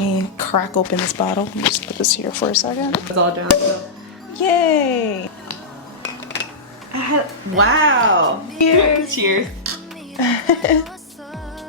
me crack open this bottle. Let me just put this here for a second. It's all down. Yay! Wow. Cheers. Cheers.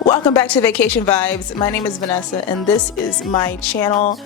Welcome back to Vacation Vibes. My name is Vanessa and this is my channel.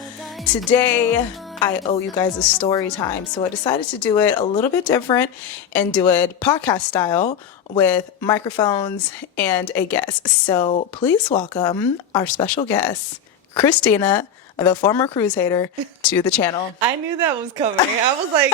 Today I owe you guys a story time, so I decided to do it a little bit different and do it podcast style with microphones and a guest. So please welcome our special guest, Christina, the former cruise hater, to the channel. I knew that was coming. I was like,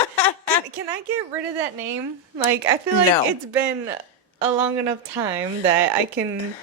can I get rid of that name? Like, I feel like it's been a long enough time that I can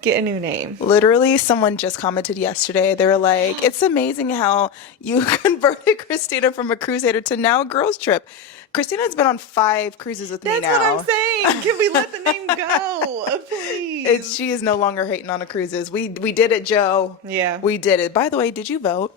get a new name. Literally, someone just commented yesterday. They were like, it's amazing how you converted Christina from a cruise hater to now a girls trip. Christina's been on 5 cruises with me now. That's what I'm saying. Can we let the name go? Please. She is no longer hating on the cruises. We did it, Joe. Yeah. We did it. By the way, did you vote?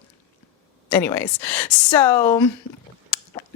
Anyways, so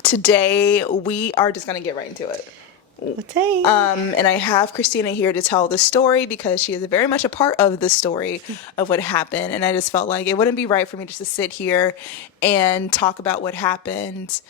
today we are just going to get right into it. Okay. And I have Christina here to tell the story because she is very much a part of the story of what happened. And I just felt like it wouldn't be right for me just to sit here and talk about what happened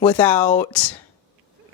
without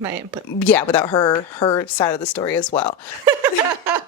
my input. Yeah, without her side of the story as well.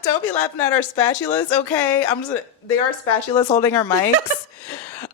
Don't be laughing at our spatulas, okay? They are spatulas holding our mics.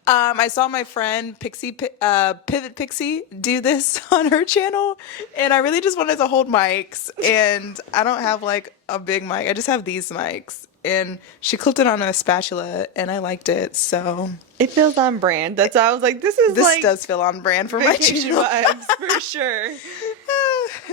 I saw my friend Pivot Pixie do this on her channel, and I really just wanted to hold mics, and I don't have like a big mic. I just have these mics, and she clipped it on a spatula, and I liked it, so it feels on brand. That's why I was like, this like does feel on brand for my channel. Vibes for sure.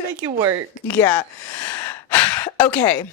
Make it work. Yeah. Okay.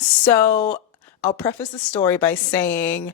So I'll preface the story by saying,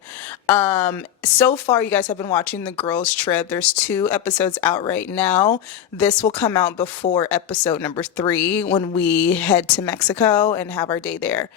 so far you guys have been watching the girls trip. There's 2 episodes out right now. This will come out before episode number 3 when we head to Mexico and have our day there.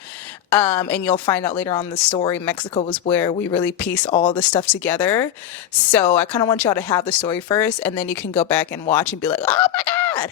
And you'll find out later on in the story, Mexico was where we really piece all the stuff together. So I kind of want y'all to have the story first, and then you can go back and watch and be like, oh my God.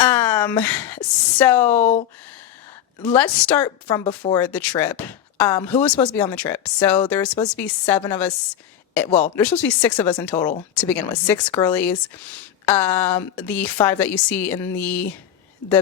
Mm-hmm. So let's start from before the trip. Who was supposed to be on the trip? So there was supposed to be 7 of us. Well, there's supposed to be 6 of us in total to begin with. 6 girlies. The 5 that you see in the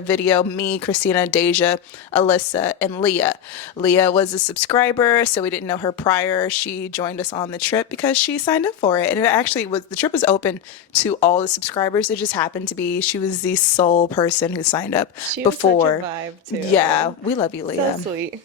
video, me, Christina, Deja, Alyssa, and Leah. Leah was a subscriber, so we didn't know her prior. She joined us on the trip because she signed up for it. And it actually was, the trip was open to all the subscribers. It just happened to be, she was the sole person who signed up before. Was such a vibe too. Yeah, we love you, Leah. So sweet.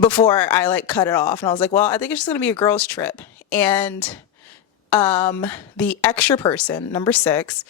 Before I like cut it off, and I was like, well, I think it's just going to be a girls trip. And the extra person, number 6,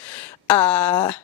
are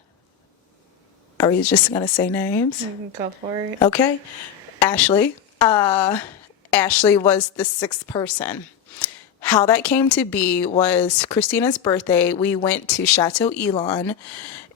we just going to say names? You can go for it. Okay. Ashley. Ashley was the 6th person. How that came to be was Christina's birthday. We went to Chateau Elon,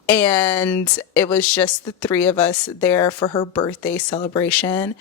and it was just the 3 of us there for her birthday celebration.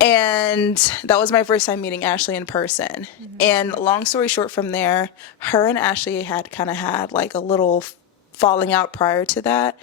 And that was my first time meeting Ashley in person. Mm-hmm. And long story short from there, her and Ashley had kind of had like a little falling out prior to that.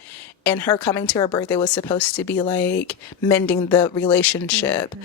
And her coming to her birthday was supposed to be like mending the relationship. Mm-hmm.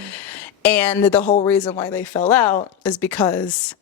And the whole reason why they fell out is because,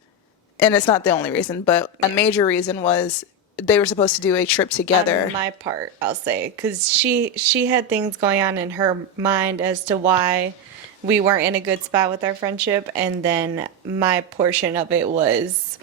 and it's not the only reason, but a major reason was they were supposed to do a trip together. On my part, I'll say, because she had things going on in her mind as to why we weren't in a good spot with our friendship. And then my portion of it was,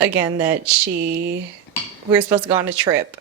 again, that we were supposed to go on a trip.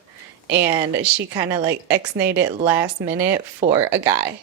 And she kind of like ex-nayed it last minute for a guy,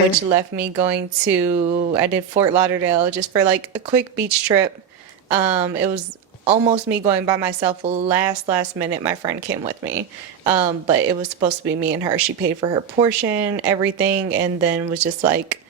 which left me I did Fort Lauderdale just for like a quick beach trip. It was almost me going by myself. Last minute, my friend came with me. But it was supposed to be me and her. She paid for her portion, everything, and then was just like,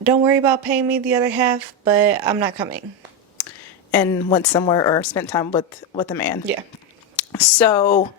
don't worry about paying me the other half, but I'm not coming. And went somewhere or spent time with a man. Yeah. So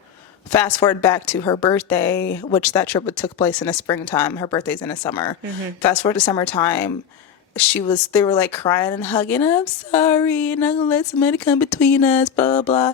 fast forward back to her birthday, which that trip took place in the springtime. Her birthday's in the summer. Mm-hmm. Fast forward to summertime, they were like crying and hugging. I'm sorry, not gonna let somebody come between us, blah, blah, blah.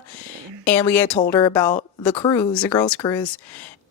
And we had told her about the cruise, the girls' cruise.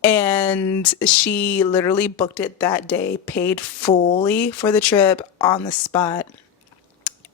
And she literally booked it that day, paid fully for the trip on the spot.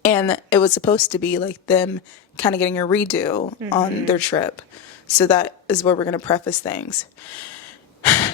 And it was supposed to be like them kind of getting a redo on their trip. So that is where we're going to preface things.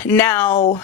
Now,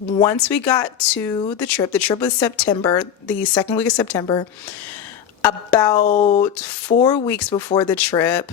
once we got to the trip was September, the second week of September. About 4 weeks before the trip,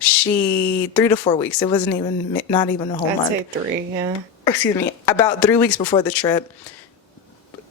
3 to 4 weeks. It wasn't even, not even a whole month. I'd say 3, yeah. Excuse me. About 3 weeks before the trip,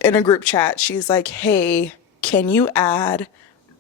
in a group chat, she's like, hey, can you add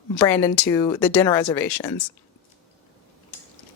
Brandon to the dinner reservations?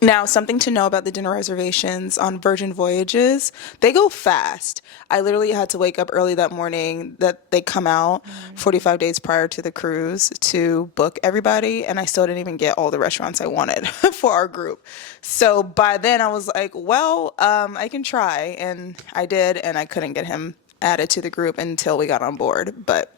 Now, something to know about the dinner reservations on Virgin Voyages, they go fast. I literally had to wake up early that morning that they come out 45 days prior to the cruise to book everybody, and I still didn't even get all the restaurants I wanted for our group. So by then I was like, well, I can try, and I did, and I couldn't get him added to the group until we got on board. But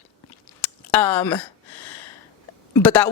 that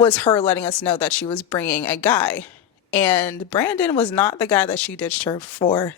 was her letting us know that she was bringing a guy. And Brandon was not the guy that she ditched her for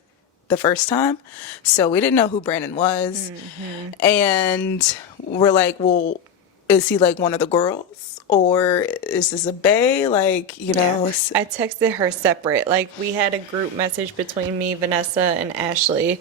the first time. So we didn't know who Brandon was. And we're like, well, is he like one of the girls? Or is this a bae? Like, you know. Yeah. I texted her separate. Like, we had a group message between me, Vanessa, and Ashley.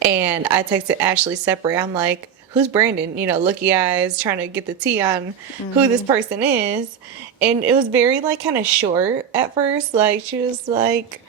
And I texted Ashley separate. I'm like, who's Brandon? You know, looky eyes, trying to get the tea on who this person is. And it was very, like, kind of short at first. Like, she was, like,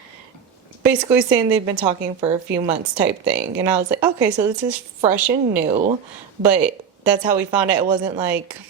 basically saying they've been talking for a few months type thing. And I was like, okay, so this is fresh and new. But that's how we found out it wasn't, like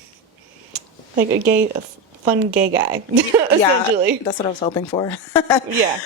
a fun gay guy, essentially. Yeah, that's what I was hoping for. Yeah.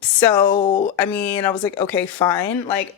So, I mean, I was like, okay, fine. Like,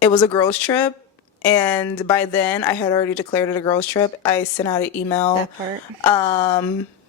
it was a girls' trip. And by then, I had already declared it a girls' trip. I sent out an email That part.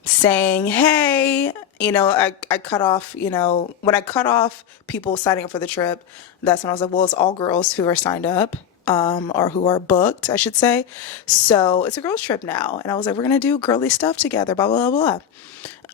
saying, hey, you know, I cut off, you know, when I cut off people signing up for the trip, that's when I was like, well, it's all girls who are signed up, or who are booked, I should say. So it's a girls' trip now. And I was like, we're going to do girly stuff together, blah, blah, blah,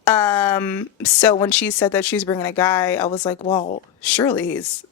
blah. So when she said that she's bringing a guy, I was like, well, surely he's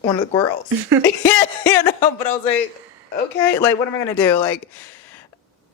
one of the girls. You know, but I was like, okay, like, what am I gonna do? Like,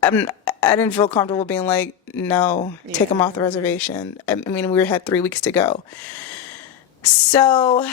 I didn't feel comfortable being like, no, take him off the reservation. I mean, we had 3 weeks to go. So,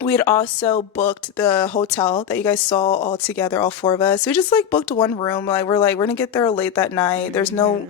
we had also booked the hotel that you guys saw all together, all 4 of us. We just like booked one room. Like, we're gonna get there late that night. There's no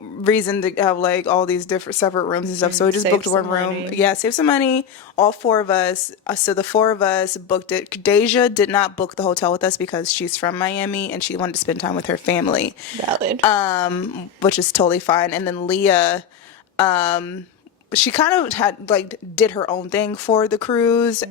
reason to have like all these different separate rooms and stuff. So we just booked one room. Money. Yeah, save some money. All 4 of us. So the 4 of us booked it. Deja did not book the hotel with us because she's from Miami and she wanted to spend time with her family. Valid. Which is totally fine. And then Leah, she kind of had like did her own thing for the cruise.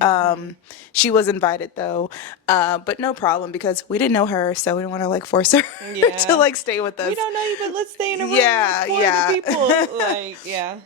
She was invited though, but no problem because we didn't know her, so we didn't want to like force her to like stay with us. We don't know you, but let's stay in a room Yeah, with 4 other people. Like, yeah.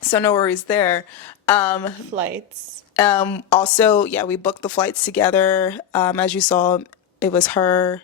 So no worries there. Flights. Also, yeah, we booked the flights together. As you saw, it was her,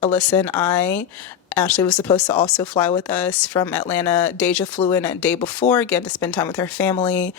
Alyssa, and I. Ashley was supposed to also fly with us from Atlanta. Deja flew in a day before, again, to spend time with her family.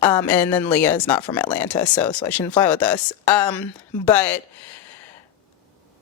And then Leah is not from Atlanta, so she didn't fly with us. But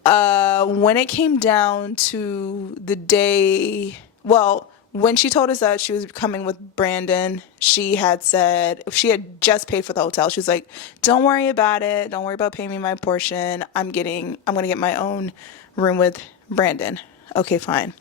when it came down to the day, well, when she told us that she was coming with Brandon, she had said, she had just paid for the hotel. She was like, don't worry about it. Don't worry about paying me my portion. I'm going to get my own room with Brandon. Okay, fine.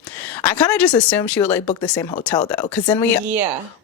I kind of just assumed she would like book the same hotel though, because then we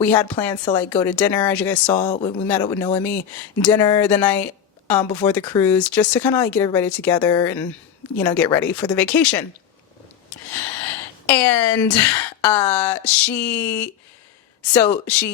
had plans to like go to dinner, as you guys saw. We met up with Noemi, dinner the night before the cruise, just to kind of like get everybody together and, you know, get ready for the vacation. And she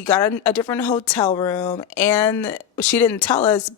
got a different hotel room, and she didn't tell us.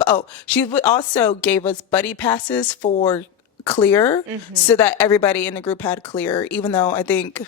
She also gave us buddy passes for Clear, so that everybody in the group had Clear, even though I think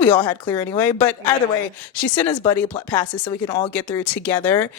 we all had Clear anyway, but either way, she sent us buddy passes so we can all get through together.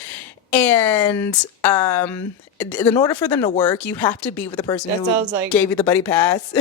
And in order for them to work, you have to be with the person who gave you the buddy pass.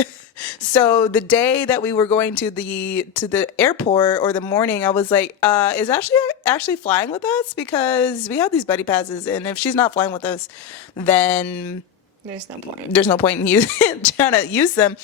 So the day that we were going to the airport, or the morning, I was like, is Ashley actually flying with us? Because we have these buddy passes, and if she's not flying with us, then there's no point in trying to use them.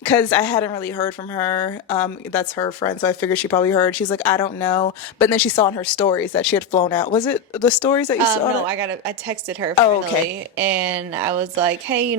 because I hadn't really heard from her. That's her friend, so I figured she probably heard. She's like, I don't know. But then she saw in her stories that she had flown out. Was it the stories that you saw? No, I texted her Oh, finally, okay. and I was like, "Hey,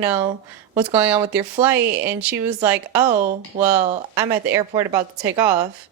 what's going on with your flight?" And she was like, "Oh, well, I'm at the airport about to take off,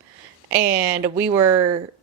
and we were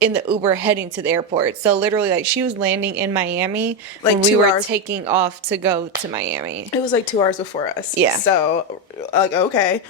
in the Uber heading to the airport. So literally, like, she was landing in Miami Like when we 2 were hours. taking off to go to Miami." It was like 2 hours before us. Yeah. So, like, okay.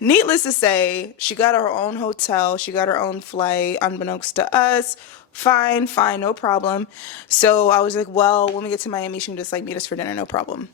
Needless to say, she got her own hotel. She got her own flight, unbeknownst to us. Fine, no problem. So I was like, well, when we get to Miami, she can just like meet us for dinner, no problem.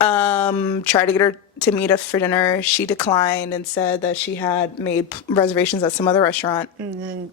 Tried to get her to meet us for dinner. She declined and said that she had made reservations at some other restaurant.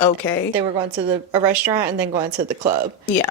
Okay. They were going to a restaurant and then going to the club. Yeah.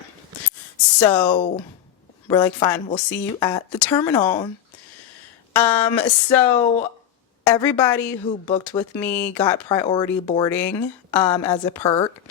So we're like, fine, we'll see you at the terminal. So everybody who booked with me got priority boarding as a perk.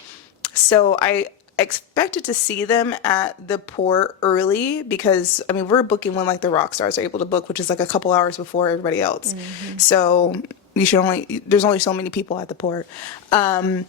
So I expected to see them at the port early because, I mean, we're booking when like the rock stars are able to book, which is like a couple hours before everybody else. So there's only so many people at the port.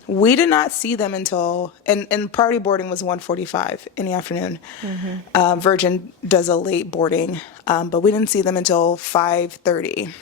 We did not see them until, and priority boarding was 1:45 in the afternoon. Virgin does a late boarding, but we didn't see them until 5:30.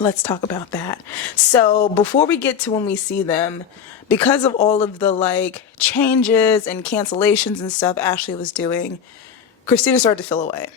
Let's talk about that. So before we get to when we see them, because of all of the like changes and cancellations and stuff Ashley was doing, Christina started to feel away.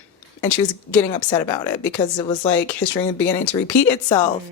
And she was getting upset about it because it was like history beginning to repeat itself.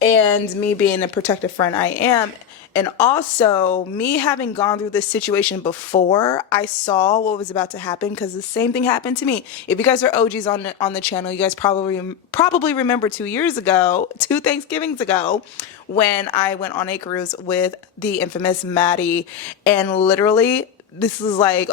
And me being a protective friend I am, and also me having gone through this situation before, I saw what was about to happen because the same thing happened to me. If you guys are OGs on the channel, you guys probably remember 2 Thanksgivings ago, when I went on a cruise with the infamous Maddie, and literally this is like,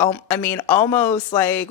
almost like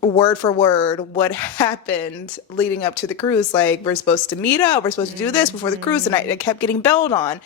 word for word what happened leading up to the cruise. Like, we're supposed to meet up, we're supposed to do this before the cruise, and I kept getting bailed on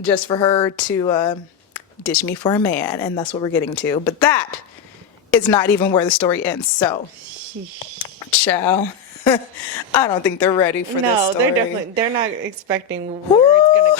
just for her to ditch me for a man, and that's what we're getting to. But that is not even where the story ends. So ciao. I don't think they're ready for this story. They're not expecting where it's gonna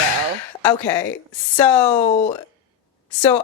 go. Okay, so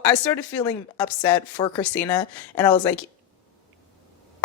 I started feeling upset for Christina, and I was like,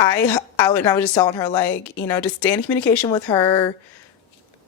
I was just telling her, like, just stay in communication with her,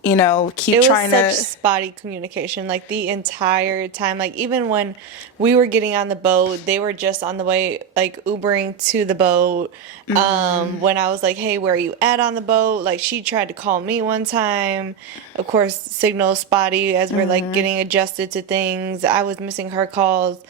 keep trying to. It was such spotty communication, like, the entire time. Like, even when we were getting on the boat, they were just on the way, like, Ubering to the boat. When I was like, hey, where are you at on the boat? Like, she tried to call me one time. Of course, signal spotty as we're, like, getting adjusted to things. I was missing her calls.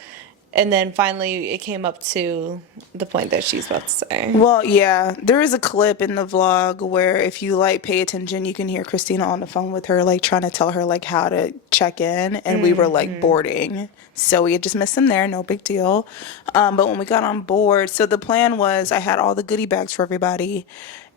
And then finally it came up to the point that she's about to say. Well, yeah, there is a clip in the vlog where if you like pay attention, you can hear Christina on the phone with her, like trying to tell her like how to check in, and we were like boarding. So we had just missed them there, no big deal. But when we got on board, so the plan was I had all the goodie bags for everybody,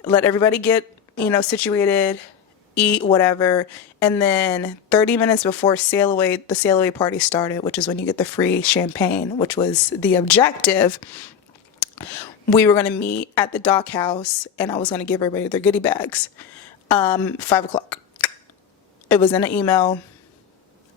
let everybody get, situated, eat, whatever. And then 30 minutes before the sail away party started, which is when you get the free champagne, which was the objective, we were going to meet at the dock house, and I was going to give everybody their goodie bags. 5:00. It was in an email.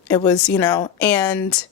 It was, and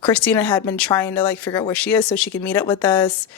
Christina had been trying to like figure out where she is so she could meet up with us.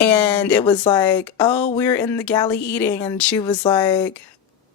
And it was like, oh, we're in the galley eating. And she was like,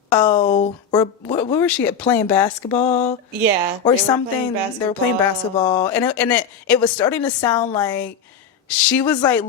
oh, where was she at, playing basketball? Yeah. Or something. They were playing basketball. And it was starting to sound like she was like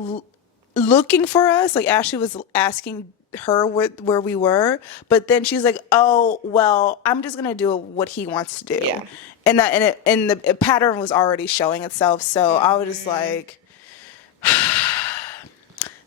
looking for us. Like Ashley was asking her where we were. But then she's like, oh, well, I'm just going to do what he wants to do. Yeah. And the pattern was already showing itself. So I was just like,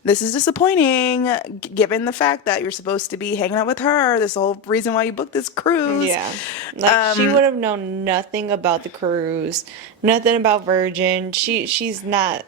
this is disappointing, given the fact that you're supposed to be hanging out with her. This whole reason why you booked this cruise. Yeah. Like, she would have known nothing about the cruise, nothing about Virgin. She's not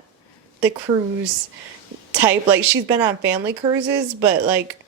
the cruise type. Like, she's been on family cruises, but, like,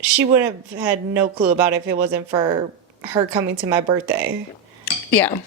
she would have had no clue about it if it wasn't for her coming to my birthday. Yeah.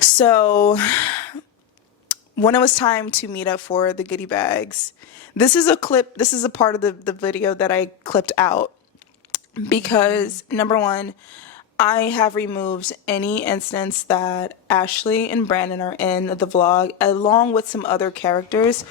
So when it was time to meet up for the goodie bags, this is a clip, this is a part of the video that I clipped out because, number one, I have removed any instance that Ashley and Brandon are in the vlog, along with some other characters.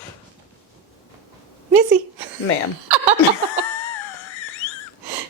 Missy. Ma'am.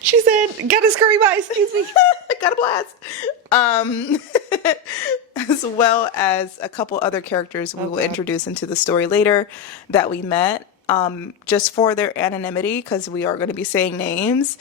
She said, got a scurry by, excuse me. Got a blast. As well as a couple other characters we will introduce into the story later that we met, just for their anonymity, because we are going to be saying names.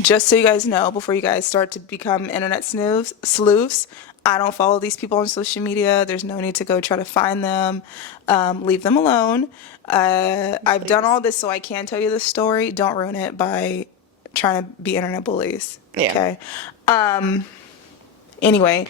Just so you guys know, before you guys start to become internet sleuths, I don't follow these people on social media. There's no need to go try to find them. Leave them alone. I've done all this so I can tell you the story. Don't ruin it by trying to be internet bullies. Yeah. Okay. Anyway,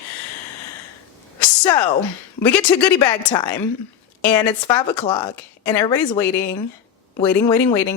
so we get to goodie bag time, and it's 5:00, and everybody's waiting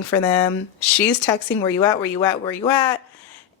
for them. She's texting, where you at?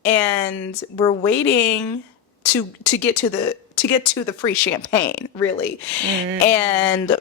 And we're waiting to get to the free champagne, really. And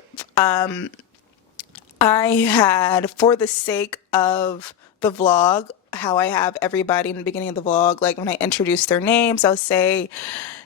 I had, for the sake of the vlog, how I have everybody in the beginning of the vlog, like when I introduce their names, I'll say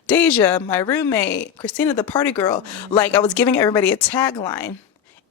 Deja, my roommate, Christina, the party girl. Like, I was giving everybody a tagline.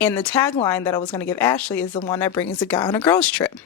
And the tagline that I was going to give Ashley is the one that brings a guy on a girls trip.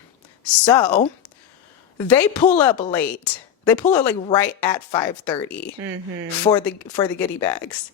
So they pull up late. They pull up like right at 5:30 for the goodie bags.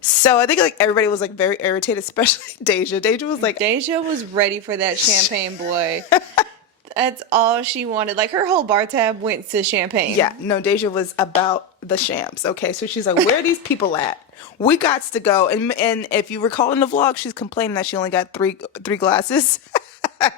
So I think like everybody was like very irritated, especially Deja. Deja was ready for that champagne, boy. That's all she wanted. Like, her whole bar tab went to champagne. Yeah, no, Deja was about the shams. Okay, so she's like, where are these people at? We got to go. And if you recall in the vlog, she's complaining that she only got three glasses.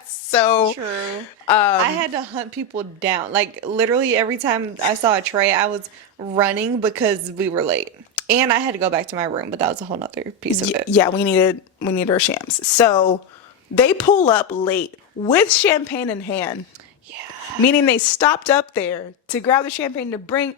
So true. I had to hunt people down. Like, literally every time I saw a tray, I was running because we were late. And I had to go back to my room, but that was a whole nother piece of it. Yeah, we needed our shams. So they pull up late with champagne in hand. Yeah. Meaning they stopped up there to grab the champagne to bring.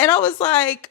And I was like,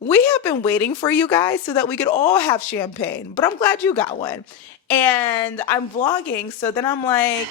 we have been waiting for you guys so that we could all have champagne. But I'm glad you got one. And I'm vlogging. So then I'm like,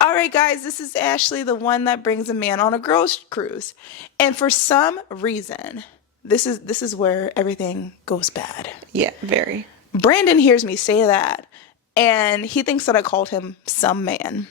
all right, guys, this is Ashley, the one that brings a man on a girls cruise. And for some reason, this is where everything goes bad. Yeah, very. Brandon hears me say that, and he thinks that I called him some man.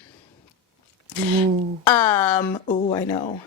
Ooh. Ooh, I know.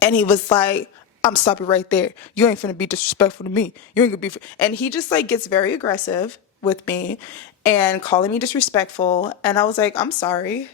And he was like, I'm stopping right there. You ain't finna be disrespectful to me. You ain't gonna be. And he just like gets very aggressive with me and calling me disrespectful. And I was like, I'm sorry.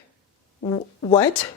What?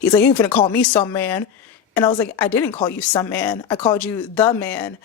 He's like, you ain't finna call me some man. And I was like, I didn't call you some man. I called you the man.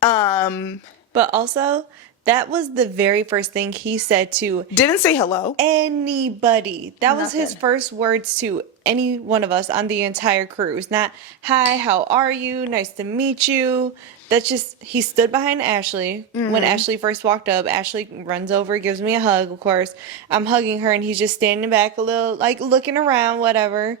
But also, that was the very first thing he said to... Didn't say hello. Anybody. That was his first words to any one of us on the entire cruise. Not, hi, how are you? Nice to meet you. That's just... He stood behind Ashley. When Ashley first walked up, Ashley runs over, gives me a hug, of course. I'm hugging her, and he's just standing back a little, like, looking around, whatever.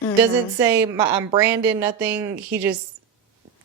Doesn't say, I'm Brandon, nothing. He just...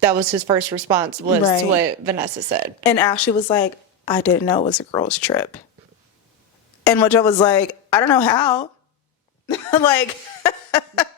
That was his first response, was to what Vanessa said. And Ashley was like, I didn't know it was a girls' trip. And which I was like, I don't know how. Like,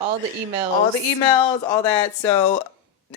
all the emails, all that. So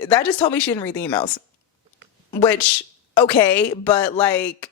that just told me she didn't read the emails. Which, okay, but like,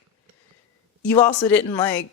you also didn't like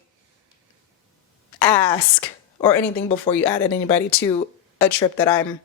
ask or anything before you added anybody to a trip that I'm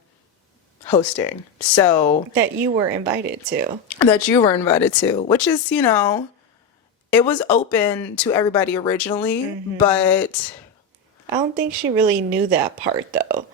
hosting. So that you were invited to, which is, you know, it was open to everybody originally, but I don't think she really knew that part though.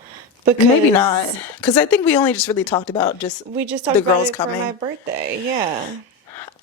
Because maybe not, because I think we only just really talked about we just talked the about girls it coming for my birthday. Yeah.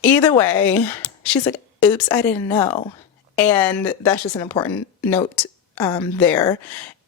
Either way, she's like, "Oops, I didn't know," and that's just an important note there.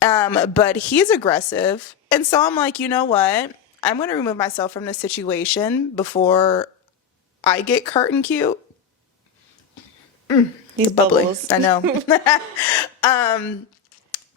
But he's aggressive, and so I'm like, you know what? I'm going to remove myself from this situation before I get curtain cute. These bubbles. I know.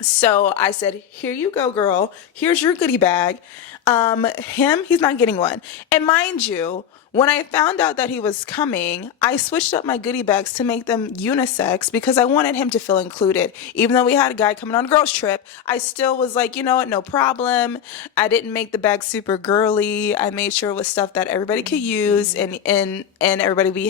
So I said, here you go, girl. Here's your goodie bag. He's not getting one. And mind you, When I found out that he was coming, I switched up my goodie bags to make them unisex because I wanted him to feel included. Even though we had a guy coming on a girls trip, I still was like, you know what, no problem. I didn't make the bag super girly. I made sure it was stuff that everybody could use and everybody be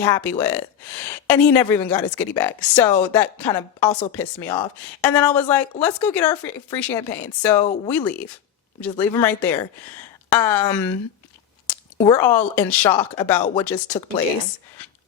happy with. And he never even got his goodie bag. So that kind of also pissed me off. And then I was like, let's go get our free champagne. So we leave. Just leave him right there. We're all in shock about what just took place.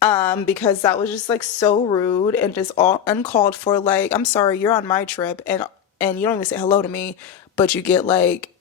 Because that was just like so rude and just all uncalled for. Like, I'm sorry, you're on my trip and you don't even say hello to me, but you get like,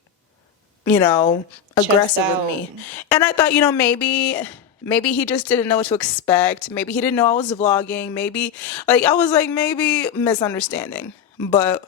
you know, aggressive with me. And I thought, you know, maybe he just didn't know what to expect. Maybe he didn't know I was vlogging. Maybe maybe misunderstanding. But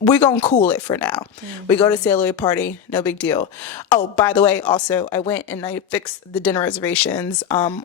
we're gonna cool it for now. We go to Sailor party, no big deal. Oh, by the way, also I went and I fixed the dinner reservations on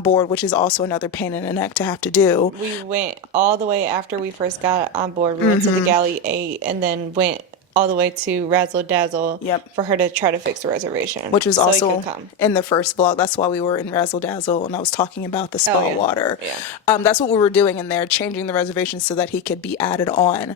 board, which is also another pain in the neck to have to do. We went all the way after we first got on board. We went to the galley, ate, and then went all the way to Razzle Dazzle for her to try to fix the reservation. Which was also in the first vlog. That's why we were in Razzle Dazzle and I was talking about the spa water. Yeah. That's what we were doing in there, changing the reservation so that he could be added on.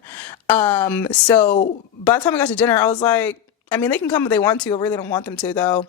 So by the time we got to dinner, I was like, I mean, they can come if they want to. I really don't want them to, though.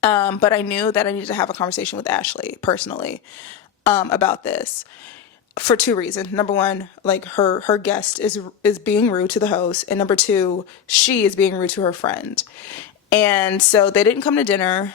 But I knew that I needed to have a conversation with Ashley personally about this. For two reasons. Number one, like her guest is being rude to the host, and number two, she is being rude to her friend. And so they didn't come to dinner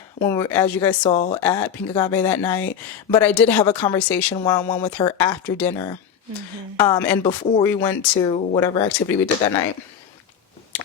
as you guys saw at Pink Agave that night, but I did have a conversation one-on-one with her after dinner, and before we went to whatever activity we did that night.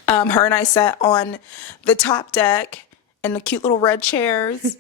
Her and I sat on the top deck in the cute little red chairs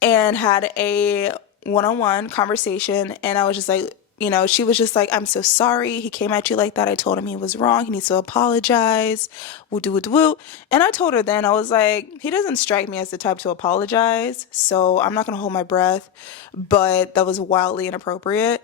and had a one-on-one conversation, and I was just like, you know, she was just like, I'm so sorry. He came at you like that. I told him he was wrong. He needs to apologize. Woo doo woo doo woo. And I told her then, I was like, he doesn't strike me as the type to apologize. So I'm not going to hold my breath. But that was wildly inappropriate.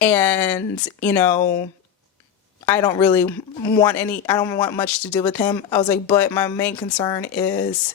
And, you know, I don't want much to do with him. I was like, but my main concern is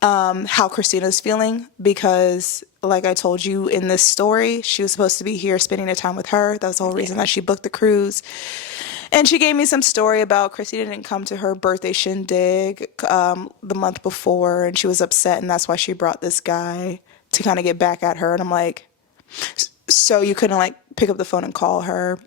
how Christina's feeling, because like I told you in this story, she was supposed to be here spending a time with her. That was the whole reason that she booked the cruise. And she gave me some story about Christina didn't come to her birthday shindig the month before, and she was upset, and that's why she brought this guy to kind of get back at her. And I'm like, so you couldn't like pick up the phone and call her.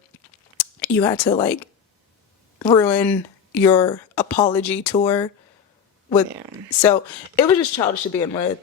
You had to like ruin your apology tour. So it was just childish to begin with.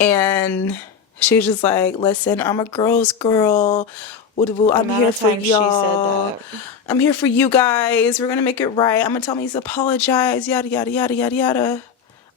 And she was just like, listen, I'm a girl's girl. I'm here for y'all. I'm here for you guys. We're going to make it right. I'm going to tell him he's apologized, yada, yada, yada, yada, yada.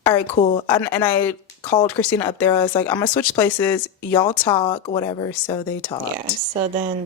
All right, cool. And I called Christina up there. I was like, I'm going to switch places. Y'all talk, whatever. So they talked. Yeah, so then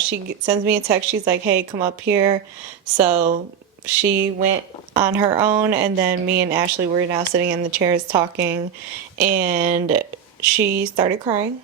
she sends me a text. She's like, hey, come up here. So she went on her own, and then me and Ashley were now sitting in the chairs talking, and she started crying.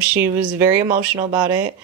She was very emotional about it.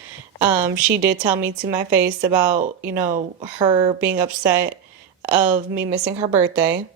She did tell me to my face about, you know, her being upset of me missing her birthday.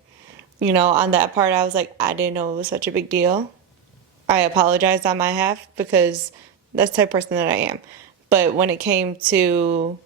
You know, on that part, I was like, I didn't know it was such a big deal. I apologized on my behalf because that's the type of person that I am. But when it came to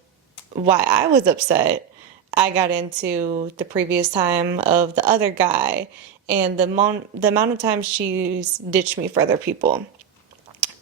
why I was upset, I got into the previous time of the other guy and the amount of times she's ditched me for other people.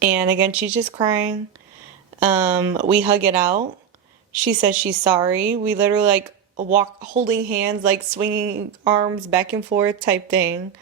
And again, she's just crying. We hug it out. She says she's sorry. We literally like walk holding hands, like swinging arms back and forth type thing.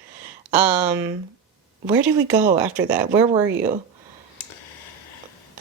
Where did we go after that? Where were you?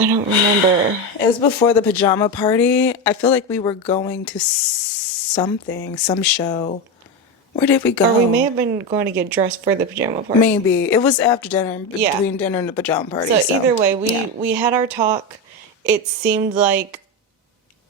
I don't remember. It was before the pajama party. I feel like we were going to some show. Where did we go? Or we may have been going to get dressed for the pajama party. Maybe. It was after dinner, between dinner and the pajama party. So either way, we had our talk. It seemed like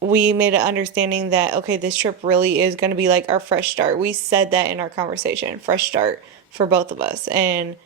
we made an understanding that, okay, this trip really is going to be like our fresh start. We said that in our conversation, fresh start for both of us. And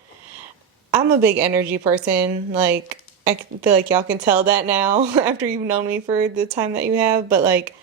I'm a big energy person. Like, I feel like y'all can tell that now after you've known me for the time that you have. But, like,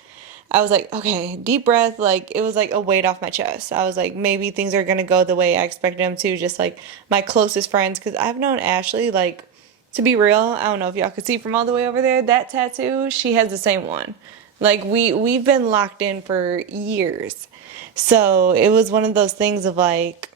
I was like, okay, deep breath. Like, it was like a weight off my chest. I was like, maybe things are going to go the way I expected them to. Just like my closest friends. Because I've known Ashley, like, to be real, I don't know if y'all could see from all the way over there, that tattoo, she has the same one. Like, we've been locked in for years. So it was one of those things of like,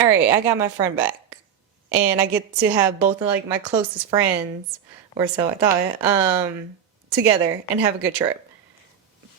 all right, I got my friend back. And I get to have both of like my closest friends, or so I thought, together and have a good trip.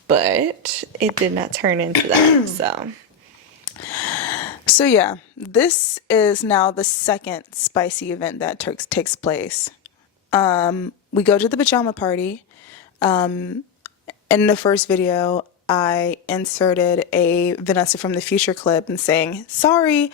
But it did not turn into that. So yeah, this is now the second spicy event that takes place. We go to the pajama party. In the first video, I inserted a Vanessa from the Future clip and saying, sorry,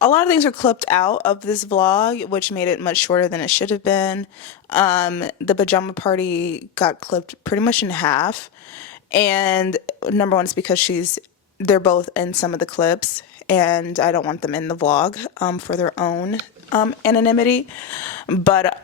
a lot of things were clipped out of this vlog, which made it much shorter than it should have been. The pajama party got clipped pretty much in half. And number one is because they're both in some of the clips, and I don't want them in the vlog for their own anonymity. But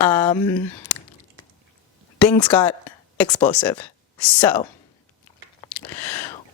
things got explosive. So,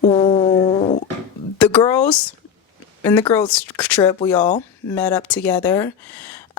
the girls, in the girls trip, we all met up together.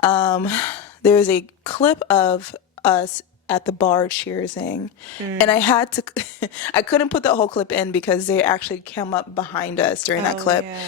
There's a clip of us at the bar cheersing, and I couldn't put the whole clip in because they actually came up behind us during that clip. Yeah.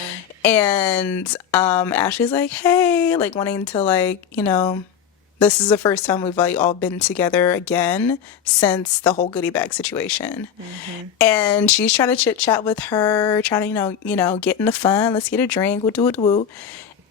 And Ashley's like, hey, like wanting to like, this is the first time we've like all been together again since the whole goodie bag situation. Mm-hmm. And she's trying to chit chat with her, trying to, get in the fun. Let's get a drink. Woo.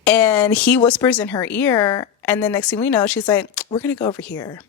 And he whispers in her ear. And then next thing we know, she's like, we're going to go over here.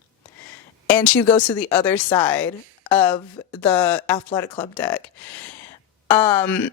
And she goes to the other side of the athletic club deck. And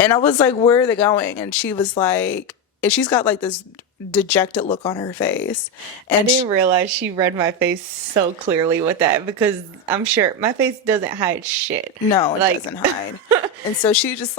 I was like, where are they going? And she was like, and she's got like this dejected look on her face. And I didn't realize she read my face so clearly with that, because I'm sure my face doesn't hide shit. No, it doesn't hide. And so she's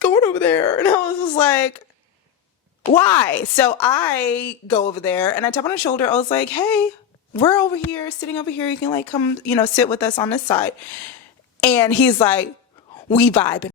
going over there. And I was just like, why? So I go over there and I tap on her shoulder. I was like, hey, we're over here, sitting over here. You can like come, sit with us on this side. And he's like, we vibe.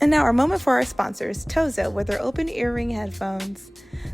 And now our moment for our sponsors, Tozo, with their open earring headphones,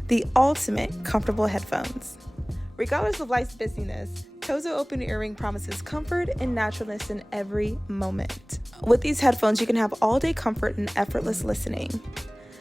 the ultimate comfortable headphones. Regardless of life's busyness, Tozo open earring promises comfort and naturalness in every moment. With these headphones, you can have all-day comfort and effortless listening.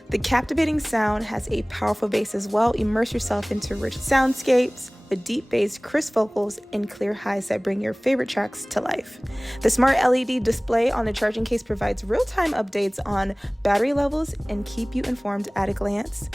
The captivating sound has a powerful bass as well. Immerse yourself into rich soundscapes with deep bass, crisp vocals, and clear highs that bring your favorite tracks to life. The smart LED display on the charging case provides real-time updates on battery levels and keep you informed at a glance.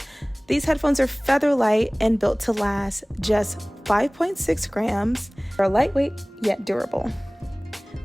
These headphones are feather light and built to last just 5.6 grams. They're lightweight yet durable.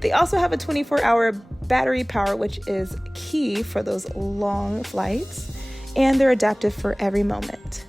They also have a 24-hour battery power, which is key for those long flights, and they're adaptive for every moment.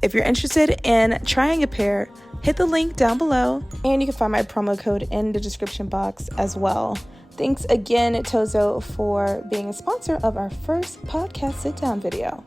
If you're interested in trying a pair, hit the link down below, and you can find my promo code in the description box as well. Thanks again, Tozo, for being a sponsor of our first podcast sit-down video.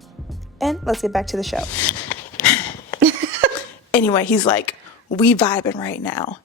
And let's get back to the show. Anyway, he's like, we vibing right now.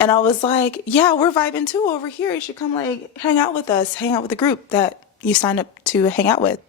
And I was like, yeah, we're vibing too over here. You should come like hang out with us, hang out with the group that you signed up to hang out with.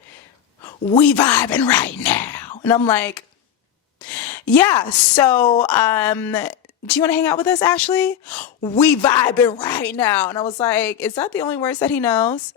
We vibing right now. And I'm like, yeah, so do you want to hang out with us, Ashley? We vibing right now. And I was like, is that the only words that he knows?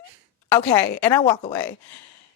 Okay. And I walk away.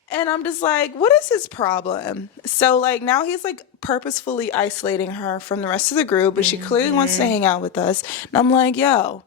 And I'm just like, what is his problem? So like now he's like purposefully isolating her from the rest of the group, but she clearly wants to hang out with us. And I'm like, yo,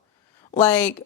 like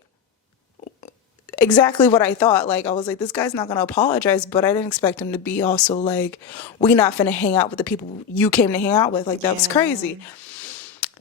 exactly what I thought. Like I was like, this guy's not going to apologize, but I didn't expect him to be also like, we not finna hang out with the people you came to hang out with. Like that was crazy.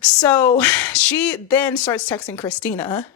So she then starts texting Christina.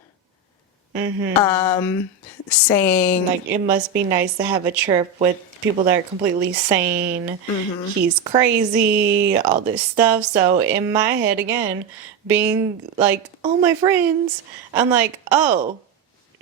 Saying like, it must be nice to have a trip with people that are completely sane. He's crazy, all this stuff. So in my head, again, being like, oh, my friends, I'm like, oh,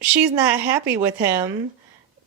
she's not happy with him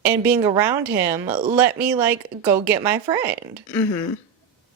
and being around him. Let me like go get my friend.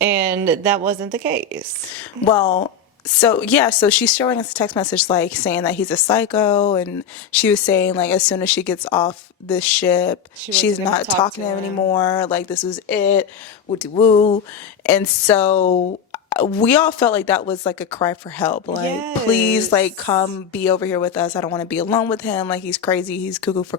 And that wasn't the case. Well, So yeah, so she's showing us a text message like saying that he's a psycho, and she was saying like as soon as she gets off the ship, She she's wasn't gonna not talk talking to to him him. anymore. Like this was it, woo de woo, and so we all felt like that was like a cry for help. Like please, like Yes. come be over here with us. I don't want to be alone with him. Like he's crazy. He's cuckoo for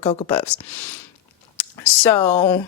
cocoa puffs. So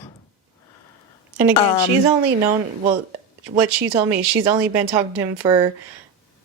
And again, she's only known, well, what she told me, she's only been talking to him for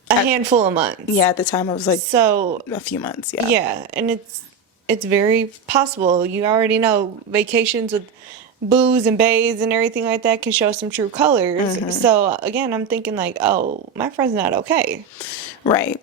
a handful of months. yeah, at the time I was like So, a few months. Yeah. yeah, and it's very possible. You already know vacations with booze and babes and everything like that can show some true colors. So, again, I'm thinking like, oh, my friend's not okay. Right.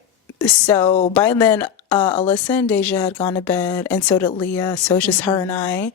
So by then, Alyssa and Deja had gone to bed, and so did Leah. So it's just her and I.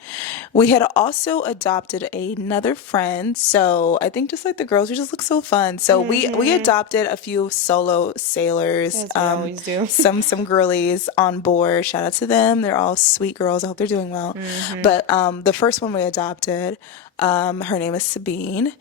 We had also adopted another friend. So I think just like the girls, we just look so fun. So we adopted a few solo sailors, As we always do. some girlies on board. Shout out to them. They're all sweet girls. I hope they're doing well. But the first one we adopted, her name is Sabine,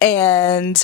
and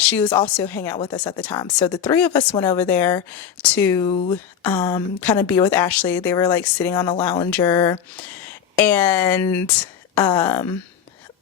she was also hanging out with us at the time. So the three of us went over there to kind of be with Ashley. They were like sitting on a lounger, and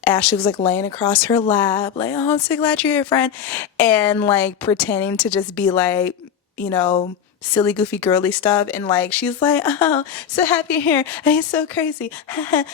Ashley was like laying across her lap, like, "Oh, I'm so glad you're here, friend," and like pretending to just be like, you know, silly, goofy, girly stuff. And like, she's like, "Oh, so happy you're here. And he's so crazy.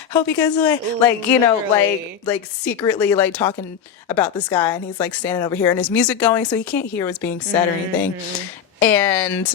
Hope he goes away." Like, you know, Literally. like secretly like talking about this guy. And he's like standing over here and his music going, so he can't hear what's being said or anything. And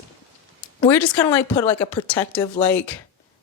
we're just kind of like put like a protective like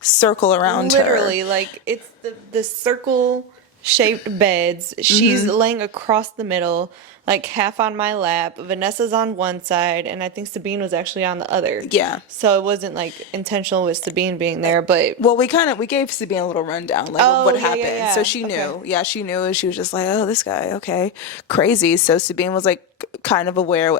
circle around her. Literally, like it's the circle shaped beds. She's laying across the middle, like half on my lap. Vanessa's on one side, and I think Sabine was actually on the other. Yeah. So it wasn't like intentional with Sabine being there, but Well, we gave Sabine a little rundown, like oh what yeah, happened. yeah, So yeah. she Okay. knew. Yeah, she knew. She was just like, "Oh, this guy, okay, crazy." So Sabine was like kind of aware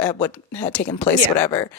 at what had taken place, Yeah. whatever.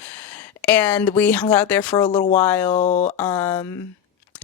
And we hung out there for a little while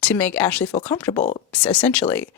to make Ashley feel comfortable, essentially.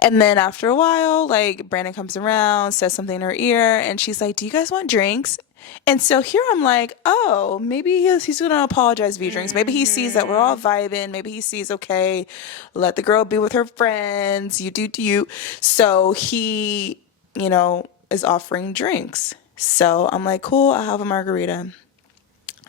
And then after a while, like Brandon comes around, says something in her ear, and she's like, "Do you guys want drinks?" And so here I'm like, oh, maybe he's gonna apologize for drinks. Maybe he sees that we're all vibing. Maybe he sees, okay, let the girl be with her friends. You do you. So he, you know, is offering drinks. So I'm like, cool, I'll have a margarita.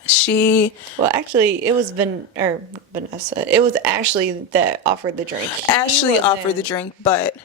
She Well, actually, it was Vanessa. It was Ashley that offered the drink. Ashley offered the wasn't- drink, but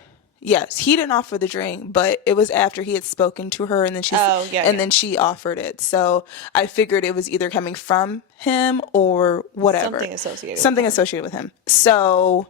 yes, he didn't offer the drink, but it was after he had spoken to her, and then Oh, yeah, yeah. then she offered it. So I figured it was either coming from him or whatever, Something associated with something him. associated with him. So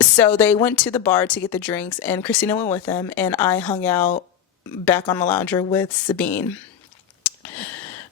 so they went to the bar to get the drinks, and Christina went with them, and I hung out back on the lounger with Sabine.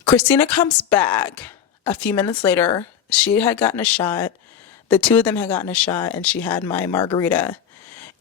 Christina comes back a few minutes later. She had gotten a shot. The two of them had gotten a shot, and she had my margarita.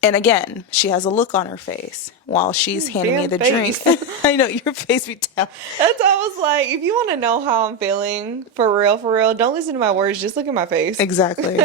And again, she has a look on her face while she's handing me Damn the face. drink. I know, your face be telling. That's why I was like, if you want to know how I'm feeling, for real, don't listen to my words. Just look at my face. Exactly.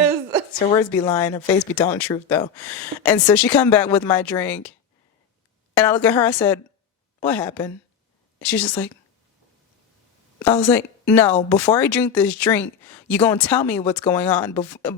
So words be lying, her face be telling the truth, though. And so she come back with my drink, and I look at her, I said, "What happened?" She's just like, I was like, "No, before I drink this drink, you gonna tell me what's going on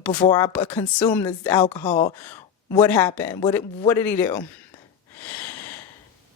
before I consume this alcohol. What happened? What did he do?"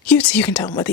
You can tell him what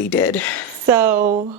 he did. So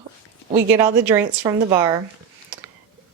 we get all the drinks from the bar.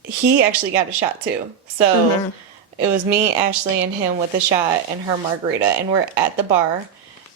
He actually got a shot too. So it was me, Ashley, and him with a shot and her margarita. And we're at the bar.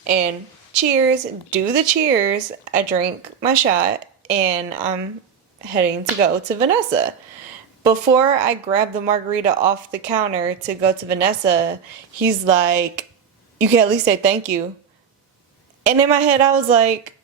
And cheers, do the cheers. I drink my shot and I'm heading to go to Vanessa. Before I grab the margarita off the counter to go to Vanessa, he's like, "You can at least say thank you." And in my head, I was like,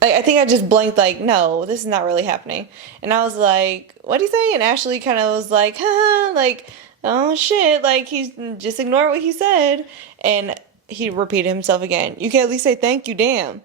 I think I just blanked, like, no, this is not really happening. And I was like, what'd he say? And Ashley kind of was like, huh, like, oh shit, like, he's just ignore what he said. And he repeated himself again. "You can at least say thank you, damn."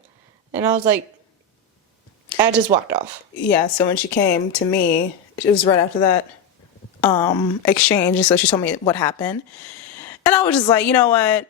And I was like, I just walked off. Yeah. So when she came to me, it was right after that exchange, and so she told me what happened, and I was just like, you know what?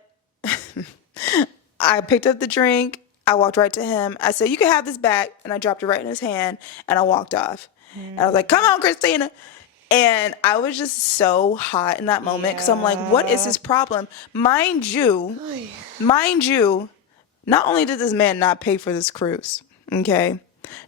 I picked up the drink. I walked right to him. I said, you can have this back. And I dropped it right in his hand. And I walked off. And I was like, come on, Christina. And I was just so hot in that moment. Because I'm like, what is his problem? Mind you, not only did this man not pay for this cruise, okay?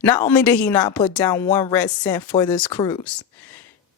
Not only did he not put down one red cent for this cruise,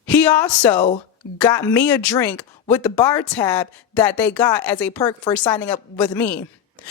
he also got me a drink with the bar tab that they got as a perk for signing up with me.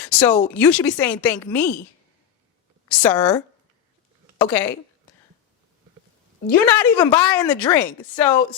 So you should be saying thank me, sir. Okay? You're not even buying the drink. So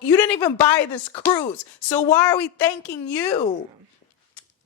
you didn't even buy this cruise. So why are we thanking you?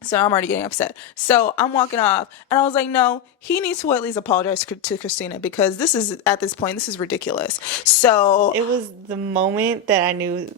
So I'm already getting upset. So I'm walking off, and I was like, no, he needs to at least apologize to Christina, because this is, at this point, this is ridiculous. So It was the moment that I knew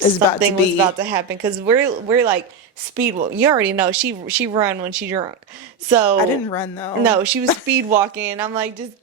it's something was about to happen, because we're like speed walk. You already know she run when she drunk. So I didn't run though. No, she was speed walking. I'm like, just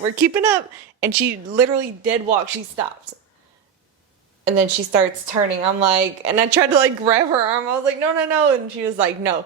we're keeping up, and she literally did walk. She stopped. And then she starts turning. I'm like, and I tried to like grab her arm. I was like, no. And she was like, no,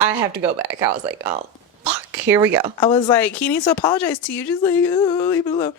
I have to go back. I was like, oh, fuck, here we go. I was like, he needs to apologize to you. Just like, oh, leave it alone.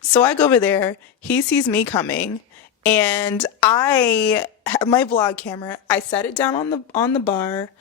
So I go over there. He sees me coming, and I have my vlog camera. I set it down on the bar,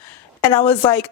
and I was like,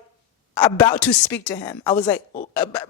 about to speak to him. I was like,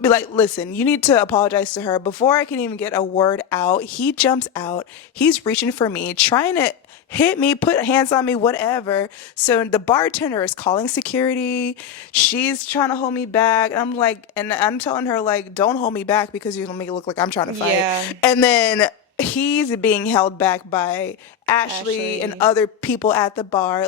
be like, listen, you need to apologize to her. Before I can even get a word out, he jumps out. He's reaching for me, trying to hit me, put hands on me, whatever. So the bartender is calling security. She's trying to hold me back. And I'm like, and I'm telling her, like, don't hold me back because you're going to make it look like I'm trying to fight. Yeah. And then he's being held back by Ashley and other people at the bar.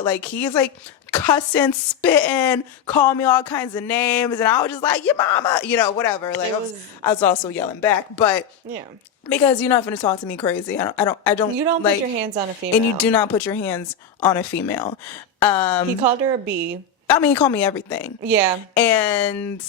Like, he's like cussing, spitting, calling me all kinds of names, and I was just like, your mama, whatever. Like, I was also yelling back, but yeah, because you're not going to talk to me crazy. I don't. You don't like, put your hands on a female, and you do not put your hands on a female. He called her a B. I mean, he called me everything. Yeah, and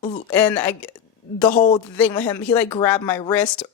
the whole thing with him, he like grabbed my wrist.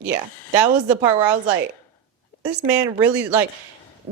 Yeah, that was the part where I was like, this man really like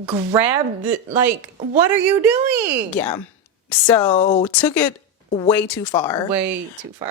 grabbed like, what are you doing? Yeah. So took it way too far.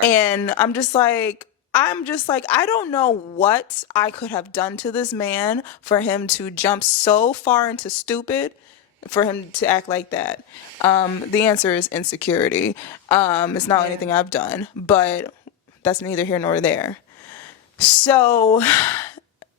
And I'm just like, I don't know what I could have done to this man for him to jump so far into stupid, for him to act like that. The answer is insecurity. It's not anything I've done, but that's neither here nor there. So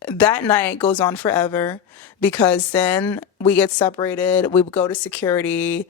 that night goes on forever, because then we get separated. We go to security.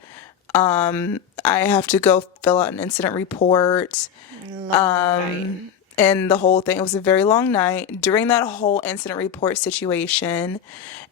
I have to go fill out an incident report. And the whole thing, it was a very long night. During that whole incident report situation,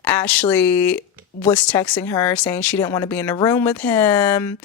Ashley was texting her saying she didn't want to be in a room with him.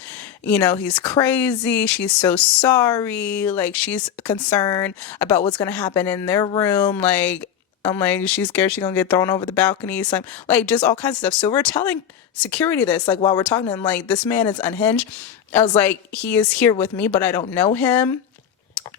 He's crazy. She's so sorry. Like, she's concerned about what's going to happen in their room. Like, I'm like, she's scared she's going to get thrown over the balcony. So like, just all kinds of stuff. So we're telling security this, like, while we're talking to him, like, this man is unhinged. I was like, he is here with me, but I don't know him.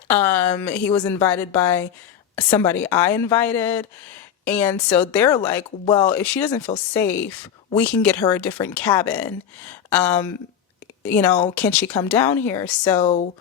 He was invited by somebody I invited. And so they're like, well, if she doesn't feel safe, we can get her a different cabin. Can she come down here? So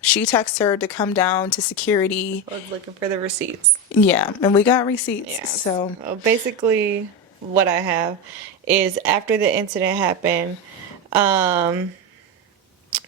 she texts her to come down to security. I was looking for the receipts. Yeah, and we got receipts. Yeah. So basically what I have is, after the incident happened,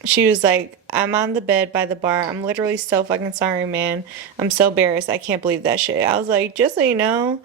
she was like, I'm on the bed by the bar. I'm literally so fucking sorry, man. I'm so embarrassed. I can't believe that shit. I was like, just so you know,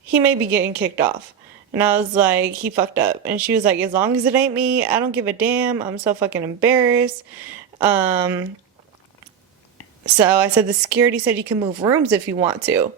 he may be getting kicked off. And I was like, he fucked up. And she was like, as long as it ain't me, I don't give a damn. I'm so fucking embarrassed. So I said, the security said you can move rooms if you want to.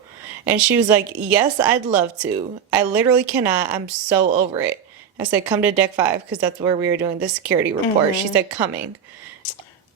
And she was like, yes, I'd love to. I literally cannot. I'm so over it. I said, come to deck 5, because that's where we were doing the security report. She said, coming.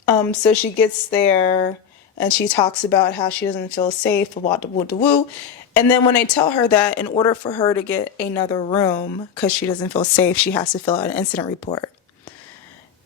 So she gets there and she talks about how she doesn't feel safe, woo. And then when I tell her that in order for her to get another room, because she doesn't feel safe, she has to fill out an incident report.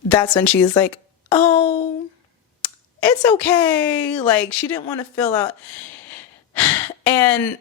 That's when she's like, oh, it's okay. Like, she didn't want to fill out. And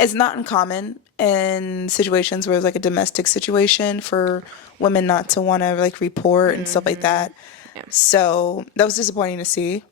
it's not uncommon in situations where it's like a domestic situation for women not to want to like report and stuff like that. Yeah. So that was disappointing to see.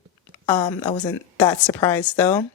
I wasn't that surprised though,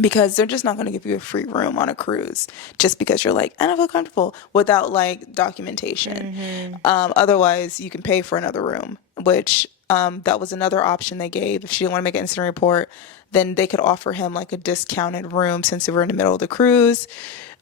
because they're just not going to give you a free room on a cruise just because you're like, I don't feel comfortable, without like documentation. Otherwise, you can pay for another room, which that was another option they gave. If she didn't want to make an incident report, then they could offer him like a discounted room since we were in the middle of the cruise.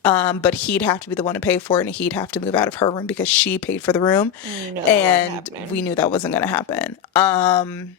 But he'd have to be the one to pay for it, and he'd have to move out of her room because she paid for the room. No, that wasn't And happening. we knew that wasn't going to happen.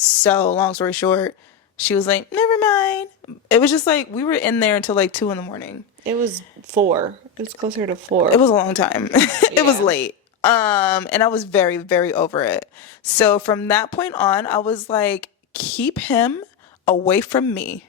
So long story short, she was like, never mind. It was just like, we were in there until like 2 a.m. It was 4. It was closer to 4. It was a long time. It was Yeah. late. And I was very, very over it. So from that point on, I was like, keep him away from me.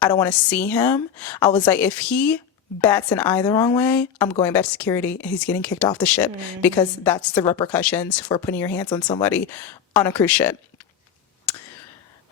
I don't want to see him. I was like, if he bats an eye the wrong way, I'm going back to security and he's getting kicked off the ship, because that's the repercussions for putting your hands on somebody on a cruise ship.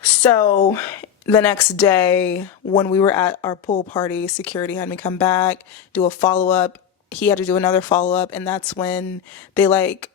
So the next day when we were at our pool party, security had me come back, do a follow-up. He had to do another follow-up, and that's when they like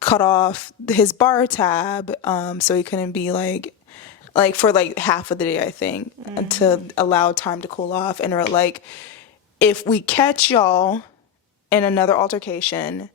cut off his bar tab, so he couldn't be like for like half of the day, I think, to allow time to cool off. And they're like, if we catch y'all in another altercation,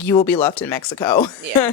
you will be left in Mexico. Yeah.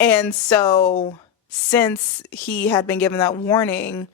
And so since he had been given that warning,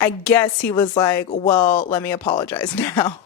I guess he was like, well, let me apologize now.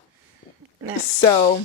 Nah. So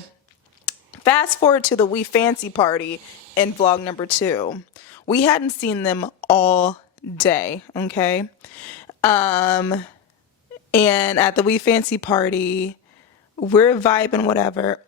fast forward to the We Fancy party in vlog number 2. We hadn't seen them all day, okay? And at the We Fancy party, we're vibing, whatever.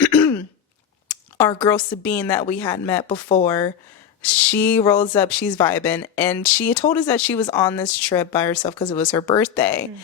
Our girl Sabine that we had met before, she rolls up, she's vibing, and she told us that she was on this trip by herself because it was her birthday.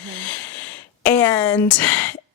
And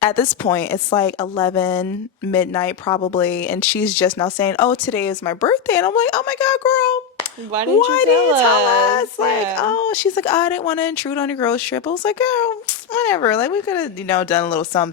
at this point, it's like 11 midnight probably, and she's just now saying, oh, today is my birthday. And I'm like, oh my God, girl, Why didn't you tell us? Like, Yeah. oh, she's like, oh, I didn't want to intrude on your girl's trip. I was like, girl, whatever. Like, we could have, done a little some.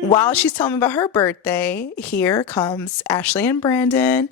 While she's telling me about her birthday, here comes Ashley and Brandon.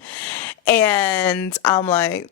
And I'm like,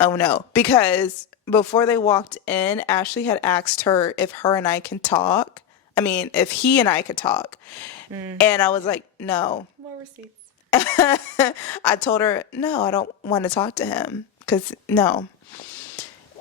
oh no. Because before they walked in, Ashley had asked her if her and I can talk. I mean, if he and I could talk. And I was like, no. More receipts. I told her, no, I don't want to talk to him, because no.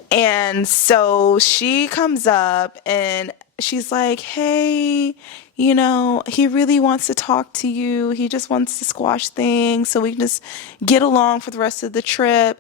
And so she comes up and she's like, hey, he really wants to talk to you. He just wants to squash things so we can just get along for the rest of the trip.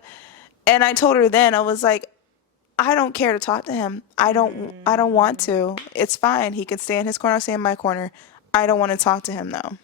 And I told her then, I was like, I don't care to talk to him. I don't want to. It's fine. He can stay in his corner, I'll stay in my corner. I don't want to talk to him though.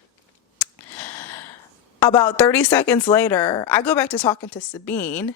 About 30 seconds later, I go back to talking to Sabine,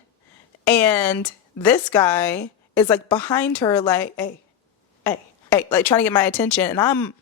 and this guy is like behind her, like, hey, like trying to get my attention, and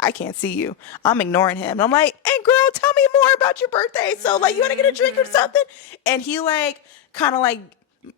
I can't see you. I'm ignoring him. And I'm like, hey girl, tell me more about your birthday. So like, you want to get a drink or something? And he like kind of like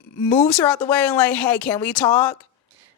moves her out the way and like, hey, can we talk?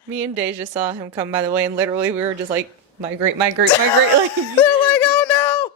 Me and Deja saw him come by the way, and literally we were just like, migrate. Like, They're like, oh no.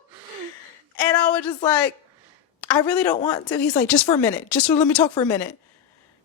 And I was just like, I really don't want to. He's like, just for a minute. Let me talk for a minute.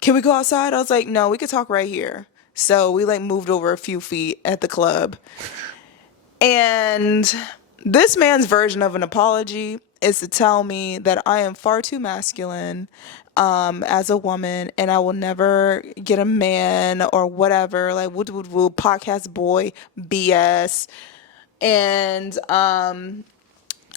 Can we go outside? I was like, no, we could talk right here. So we like moved over a few feet at the club. And this man's version of an apology is to tell me that I am far too masculine as a woman, and I will never get a man or whatever, like woo podcast boy BS. And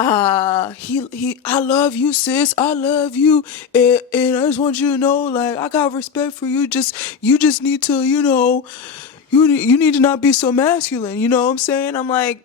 I love you, sis. I love you, and I just want you to know, like, I got respect for you. You just need to, you need to not be so masculine. You know what I'm saying? I'm like,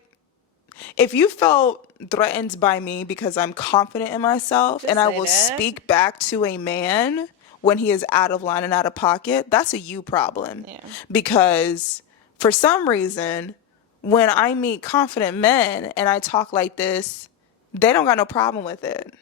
if you felt threatened by me because I'm confident in myself, Just and I say will that. speak back to a man when he is out of line and out of pocket, that's a you problem. Yeah. Because for some reason, when I meet confident men and I talk like this, they don't got no problem with it.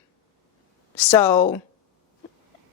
So,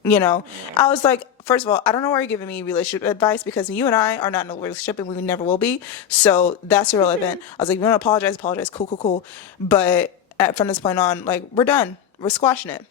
I was like, first of all, I don't know why you're giving me relationship advice, because you and I are not in a relationship and we never will be. So that's irrelevant. I was like, you want to apologize. Cool. But from this point on, like, we're done. We're squashing it.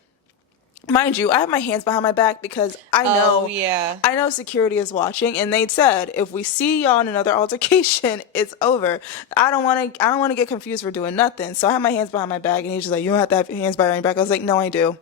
Mind you, I have my hands behind my back because Oh, yeah. I know security is watching, and they said if we see y'all in another altercation, it's over. I don't want to get confused for doing nothing. So I have my hands behind my back, and he's just like, you don't have to have your hands behind your back. I was like, no, I do.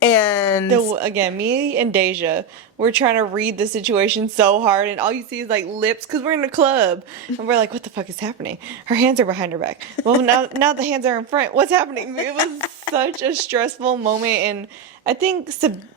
And Again, me and Deja, we're trying to read the situation so hard, and all you see is like lips because we're in a club, and we're like, "What the fuck is happening?" Her hands are behind her back. Well, now the hands are in front. What's happening? It was such a stressful moment, and I think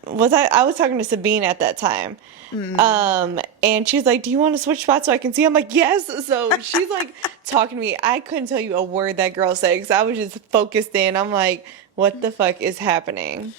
I was talking to Sabine at that time, and she's like, "Do you want to switch spots so I can see?" I'm like, "Yes." So she's like talking to me. I couldn't tell you a word that girl said because I was just focused in. I'm like, "What the fuck is happening?"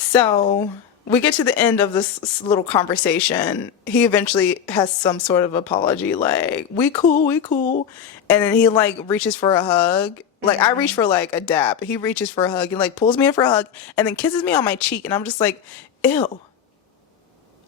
so we get to the end of this little conversation. He eventually has some sort of apology, like, we cool, we cool. And then he like reaches for a hug. Like I reach for like a dab. He reaches for a hug and like pulls me in for a hug and then kisses me on my cheek. And I'm just like, ew.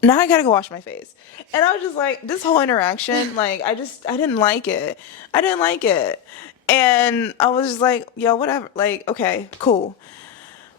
Now I gotta go wash my face. And I was just like, this whole interaction, like I didn't like it. I didn't like it. And I was just like, yo, whatever. Like, okay, cool.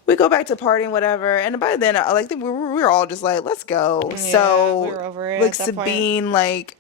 We go back to partying, whatever, and by then, I like think we were all just like, let's go. Yeah, So, we were over it like at that point. Sabine, like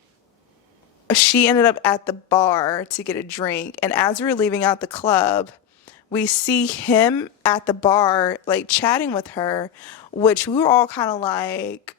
she ended up at the bar to get a drink, and as we were leaving out the club, we see him at the bar, like chatting with her, which we were all kind of like,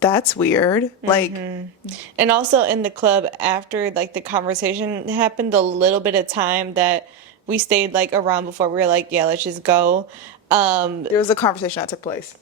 that's weird. Like, And also in the club after like the conversation happened, the little bit of time that we stayed like around before we were like, yeah, let's just go. there was a conversation that took place.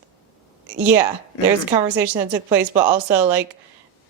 Yeah, there was a conversation that took place, but also like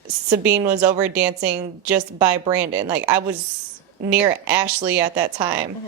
Sabine was over dancing just by Brandon. Like I was near Ashley at that time.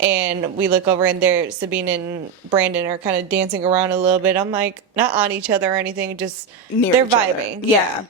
And we look over and there Sabine and Brandon are kind of dancing around a little bit. I'm like, not on each other or anything, just Near they're each other. vibing. Yeah.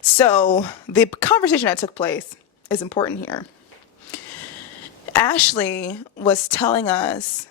So the conversation that took place is important here. Ashley was telling us,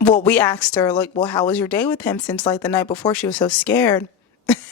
well, we asked her, like, well, how was your day with him since, like, the night before she was so scared?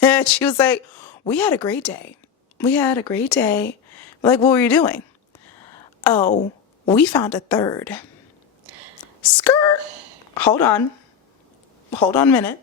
And she was like, we had a great day. We had a great day. We're like, what were you doing? Oh, we found a third. Skirt. Hold on. Hold on a minute.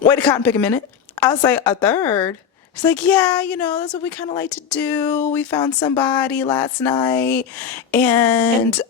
Wait a cotton pick a minute. I was like, a third? She's like, yeah, you know, that's what we kind of like to do. We found somebody last night and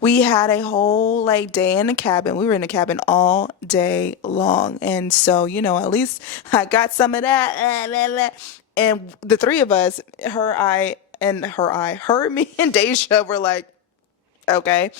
we had a whole like day in the cabin. We were in the cabin all day long. And so, you know, at least I got some of that. And the three of us, her, me, and Deja were like, okay.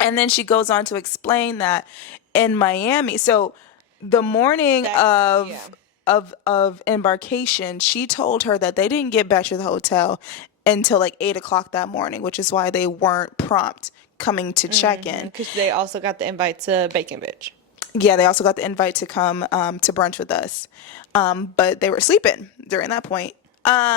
And then she goes on to explain that in Miami, so the morning of Yeah. of embarkation, she told her that they didn't get back to the hotel until like 8 o'clock that morning, which is why they weren't prompt coming to check in. Because they also got the invite to Bacon Bitch. Yeah, they also got the invite to come to brunch with us, but they were sleeping during that point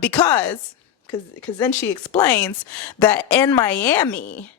because then she explains that in Miami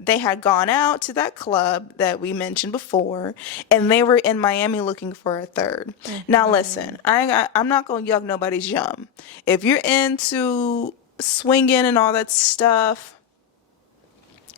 they had gone out to that club that we mentioned before, and they were in Miami looking for a third. Now listen, I'm not gonna yuck nobody's yum. If you're into swinging and all that stuff,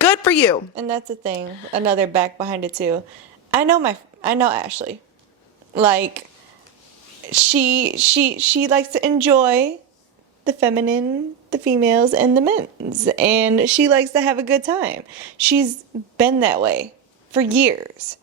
good for you. And that's the thing. Another back behind it too. I know Ashley. Like she likes to enjoy the feminine, the females, and the men's, and she likes to have a good time. She's been that way for years,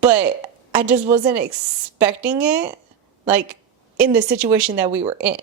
but I just wasn't expecting it, like in the situation that we were in,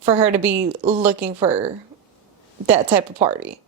for her to be looking for that type of party.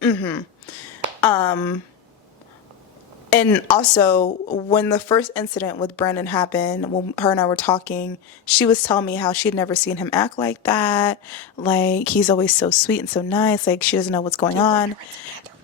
And also, when the first incident with Brandon happened, when her and I were talking, she was telling me how she'd never seen him act like that. Like, he's always so sweet and so nice. Like, she doesn't know what's going on.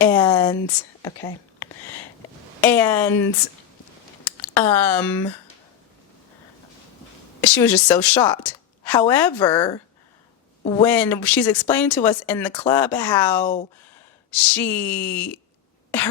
And, okay. And, she was just so shocked. However, when she's explaining to us in the club how she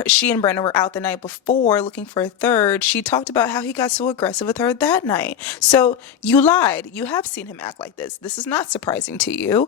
she and Brandon were out the night before looking for a third, she talked about how he got so aggressive with her that night. So you lied. You have seen him act like this. This is not surprising to you.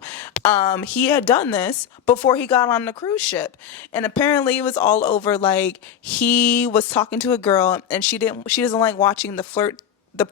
He had done this before he got on the cruise ship. And apparently it was all over, like, he was talking to a girl and she doesn't like watching the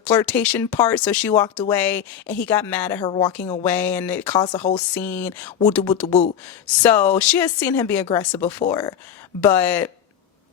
flirtation part, so she walked away and he got mad at her walking away and it caused a whole scene. Woo woo woo. So she has seen him be aggressive before, but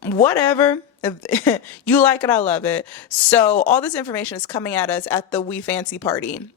whatever. If you like it, I love it. So all this information is coming at us at the We Fancy party,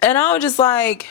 and I was just like,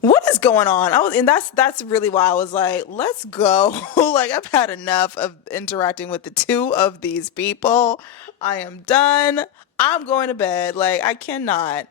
what is going on? And that's really why I was like, let's go. Like, I've had enough of interacting with the two of these people. I am done. I'm going to bed. Like, I cannot.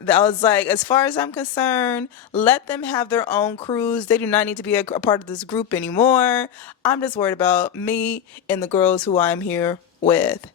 I was like, as far as I'm concerned, let them have their own cruise. They do not need to be a part of this group anymore. I'm just worried about me and the girls who I'm here with.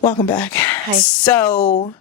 Welcome back. Hi. So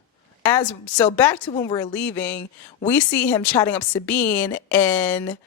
back to when we're leaving, we see him chatting up Sabine, and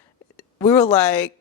we were like,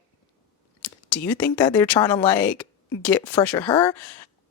do you think that they're trying to like get fresh with her?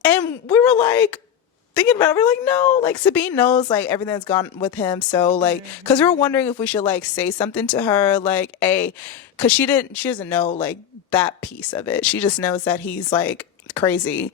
And we were like thinking about it, we're like, no, like Sabine knows like everything that's gone with him. So like, cause we were wondering if we should like say something to her, like, cause she doesn't know like that piece of it. She just knows that he's like crazy.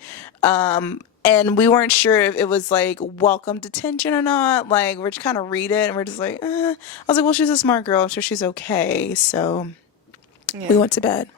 And we weren't sure if it was like welcome detention or not. Like, we're just kind of read it and we're just like, I was like, well, she's a smart girl. I'm sure she's okay. So we went to bed.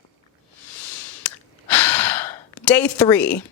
Day 3,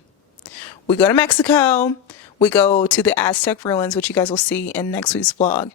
we go to Mexico. We go to the Aztec ruins, which you guys will see in next week's vlog.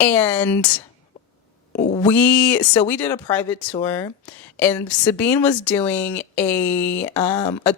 And we did a private tour, and Sabine was doing a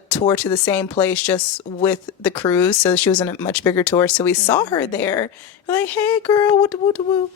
tour to the same place just with the cruise, so she was in a much bigger tour. So we saw her there. We're like, hey girl, woo woo woo.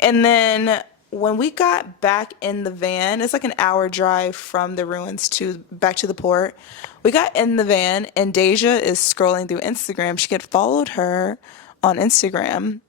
And then when we got back in the van, it's like an hour drive from the ruins back to the port. We got in the van and Deja is scrolling through Instagram. She had followed her on Instagram,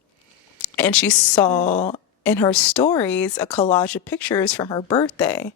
and she saw in her stories a collage of pictures from her birthday.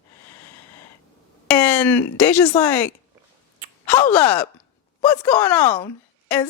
And Deja's like, hold up, what's going on? And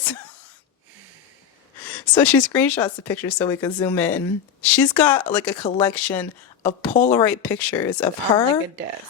so she screenshots the pictures so we could zoom in. She's got like a collection of Polaroid pictures of her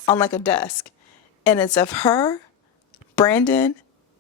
on like a desk. And it's of her, Brandon,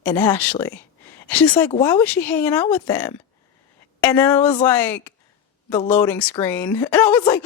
and Ashley. And she's like, why was she hanging out with them? And then it was like the loading screen. And I was like,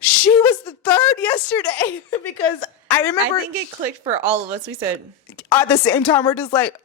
she was the third yesterday. Because I remember. I think it clicked for all of us. We said. At the same time, we're just like,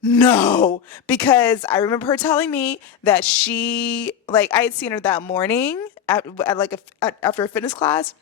no. Because I remember her telling me that she, like, I had seen her that morning after a fitness class.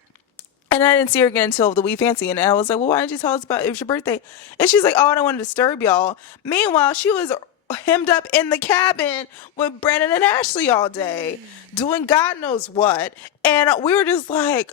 And I didn't see her again until the We Fancy. And I was like, well, why didn't you tell us about it was your birthday? And she's like, oh, I don't want to disturb y'all. Meanwhile, she was hemmed up in the cabin with Brandon and Ashley all day, doing God knows what. And we were just like.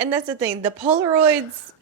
And that's the thing. The Polaroids,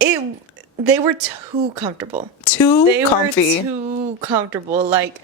they were too comfortable. Too comfy. They were too comfortable. Like,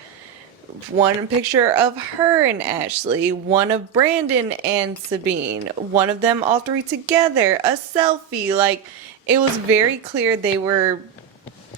one picture of her and Ashley, one of Brandon and Sabine, one of them all three together, a selfie. Like, it was very clear they were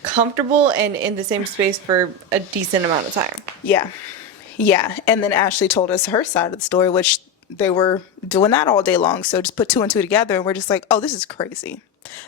comfortable and in the same space for a decent amount of time. Yeah. And then Ashley told us her side of the story, which they were doing that all day long. So just put 2 and 2 together, and we're just like, oh, this is crazy.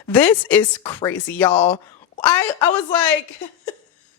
This is crazy, y'all. I was like,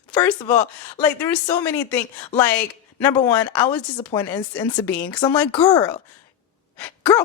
first of all, like, there were so many things. Like, number one, I was disappointed in Sabine, because I'm like, girl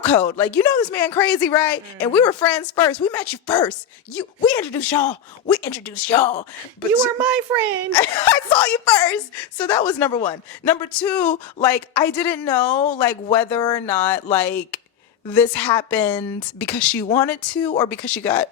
code. Like, you know this man crazy, right? And we were friends first. We met you first. We introduced y'all. But you were my friend. I saw you first. So that was number one. Number two, like, I didn't know, like, whether or not, like, this happened because she wanted to or because she got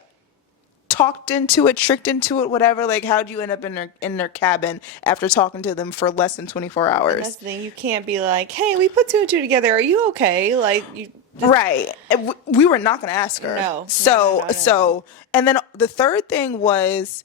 talked into it, tricked into it, whatever. Like, how'd you end up in their cabin after talking to them for less than 24 hours? And that's the thing. You can't be like, hey, we put 2 and 2 together. Are you okay? Like, you just... Right. We were not going to ask her. No. So, and then the third thing was,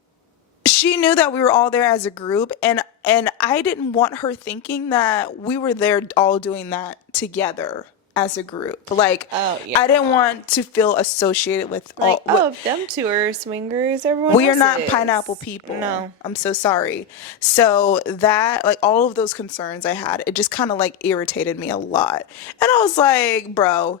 she knew that we were all there as a group, and I didn't want her thinking that we were there all doing that together. as a group. Like, Oh, yeah. I didn't want to feel associated with Like, all. if them two are swingers, everyone We are else not is. pineapple people. No. I'm so sorry. So that, like, all of those concerns I had, it just kind of like irritated me a lot. And I was like, bro,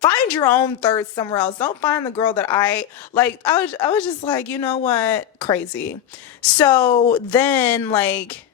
find your own third somewhere else. Don't find the girl that I like. I was just like, you know what? Crazy. So then, like,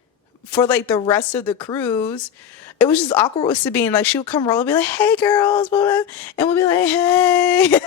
for like the rest of the cruise, it was just awkward with Sabine. Like, she would come roll and be like, hey girls, blah, blah, and we'll be like, hey. Yeah.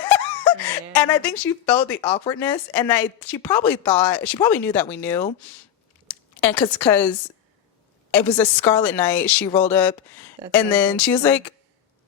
And I think she felt the awkwardness, and she probably knew that we knew. And cause it was a Scarlet night, she rolled up, and then she was like,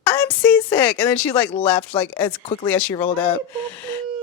I'm seasick. And then she like left like as quickly as she rolled up.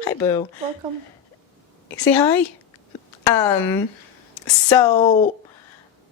Hi, boo. Welcome. Say hi. So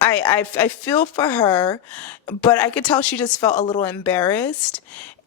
I feel for her, but I could tell she just felt a little embarrassed.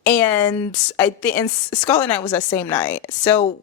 And I think, and Scarlet Night was that same night. So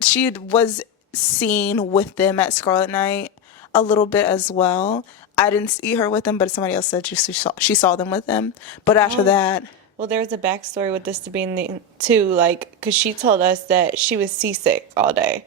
she was seen with them at Scarlet Night a little bit as well. I didn't see her with them, but somebody else said she saw them with them. But after that, Well, there's a backstory with this to being too, like, because she told us that she was seasick all day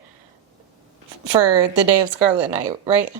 for the day of Scarlet Night, right?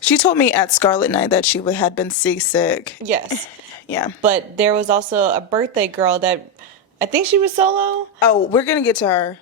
she told me at Scarlet Night that she had been seasick. Yes. Yeah. But there was also a birthday girl that I think she was solo. Oh, we're gonna get to her.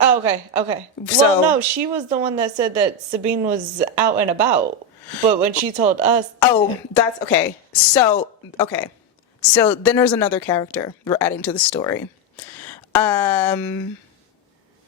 Oh, okay. So- Well, no, she was the one that said that Sabine was out and about. But when she told us, Oh, that's okay. So then there's another character we're adding to the story.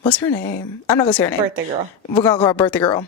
What's her name? I'm not gonna say her name. birthday girl. We're gonna call her Birthday Girl.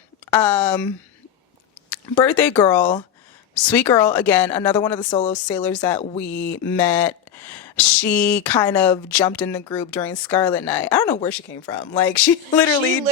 Birthday Girl, sweet girl, again, another one of the solo sailors that we met. She kind of jumped in the group during Scarlet Night. I don't know where she came from. Like, she literally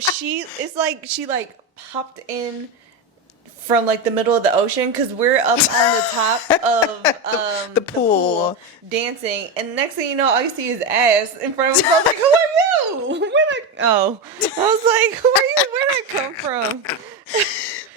she popped in from like the middle of the ocean because we're up on the top of the pool dancing, and next thing you know, all you see is ass in front of us. I was like, "Who are you? I was like, "Who are you? Where'd I come from?"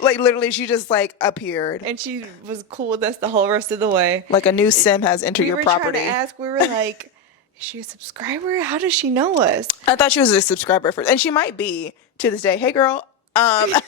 like, literally, she just, like, appeared. And she was cool with us the whole rest of the way. Like, a new sim has entered your property. Trying to ask, we were like, is she a subscriber? How does she know us? I thought she was a subscriber first, and she might be to this day. Hey, girl. I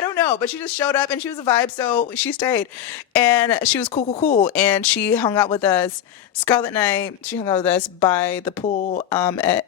don't know, but she just showed up and she was a vibe, so she stayed, and she was cool, and she hung out with us Scarlet Night. She hung out with us by the pool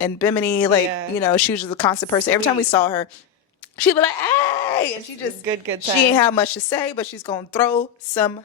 in Bimini. Like, Yeah. you know, she was just a constant person. Every time we saw her, she'd be like, hey, and she just good time. She ain't have much to say, but she's gonna throw some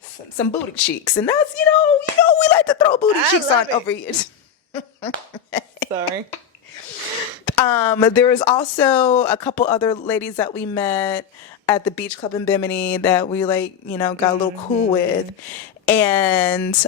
booty cheeks, and that's we like to throw booty cheeks on over here. Sorry. There was also a couple other ladies that we met at the beach club in Bimini that we got a little cool with, and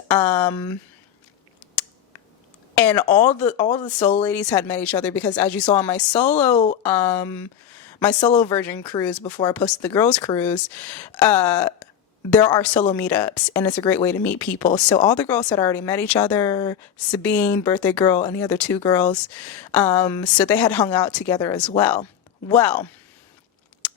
all the solo ladies had met each other because, as you saw on my solo Virgin cruise before I posted the girls cruise, there are solo meetups, and it's a great way to meet people. So all the girls had already met each other, Sabine, Birthday Girl, and the other two girls. So they had hung out together as well. Well,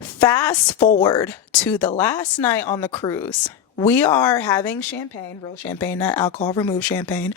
fast forward to the last night on the cruise. We are having champagne, real champagne, not alcohol removed champagne.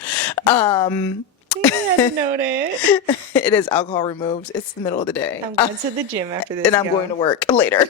You had to know that. It is alcohol removed. It's the middle of the day. I'm going to the gym after this. And I'm going to work later.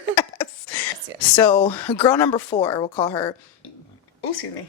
Yes. So, girl number 4, we'll call her. Oh, excuse me.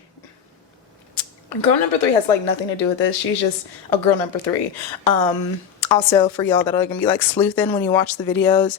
Girl number 3 has nothing to do with this. She's just a girl number 3. Also, for y'all that are gonna be sleuthing when you watch the videos,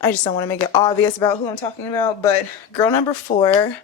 I just don't want to make it obvious about who I'm talking about. But girl number 4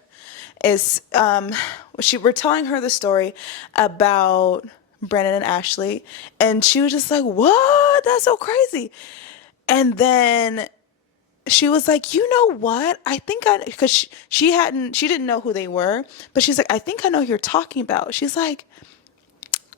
is we're telling her the story about Brandon and Ashley, and she was just like, "What? That's so crazy!" And then she was like, you know what? I think because she didn't know who they were, but she's like, I think I know who you're talking about. She's like,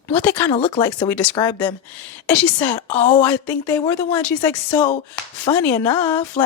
what they kind of look like. So we described them, and she said, oh, I think they were the ones. She's like, so funny enough,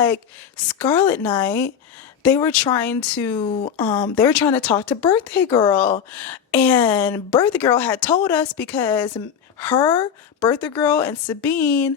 Scarlet Night, they were trying to talk to Birthday Girl, and Birthday Girl had told us because her, Birthday Girl, and Sabine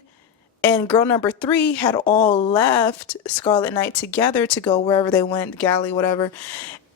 and girl number 3 had all left Scarlet Night together to go wherever they went, galley, whatever.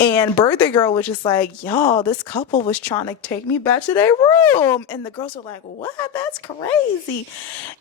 And birthday girl was just like, y'all, this couple was trying to take me back to their room. And the girls were like, what? That's crazy.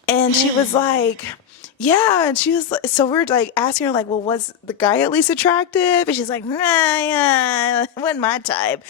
And she was like, yeah. And she was like, so we were like asking her, like, well, was the guy at least attractive? And she's like, nah, yeah, wasn't my type.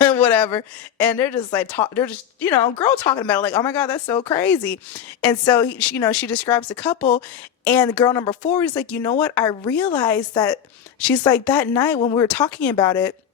Whatever. And they're just like, they're just, girl talking about it, like, oh my God, that's so crazy. And so, she describes the couple. And the girl number 4 is like, you know what? I realized that she's like, that night when we were talking about it,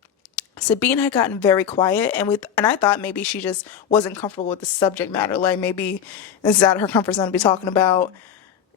Sabine had gotten very quiet, and I thought maybe she just wasn't comfortable with the subject matter. Like maybe this is out of her comfort zone to be talking about,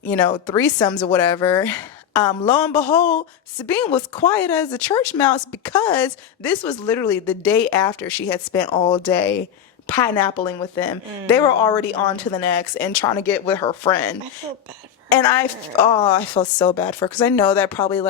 threesomes or whatever. Lo and behold, Sabine was quiet as a church mouse because this was literally the day after she had spent all day pineappling with them. They were already on to the next and trying to get with her friend. I feel bad for her. And I felt so bad for her because I know that probably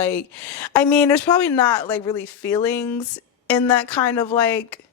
there's probably not like really feelings in that kind of like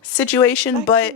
situation, but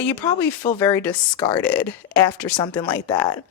you probably feel very discarded after something like that.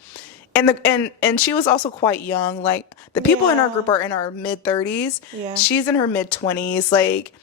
And she was also quite young. Like the people in our group are in our mid-30s. Yeah. She's in her mid-20s. Like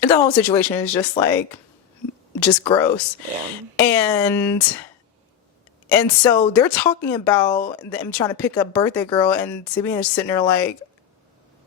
the whole situation is just gross. Yeah. And so they're talking about them trying to pick up birthday girl, and Sabina's sitting there like,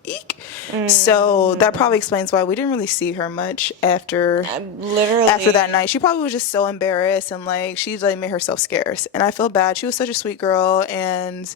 eek. So that probably explains why we didn't really see her much after that night. She probably was just so embarrassed, and like she's like made herself scarce. And I feel bad. She was such a sweet girl, and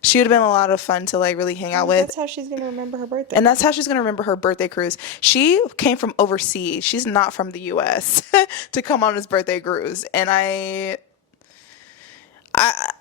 she would have been a lot of fun to like really hang out with. That's how she's gonna remember her birthday. And that's how she's gonna remember her birthday cruise. She came from overseas. She's not from the U.S. to come on this birthday cruise, and I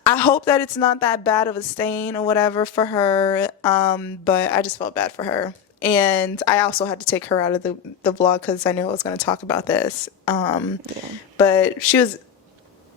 hope that it's not that bad of a stain or whatever for her, but I just felt bad for her. And I also had to take her out of the vlog because I knew I was going to talk about this. But she was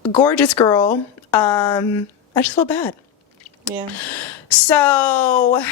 a gorgeous girl. I just felt bad. Yeah. So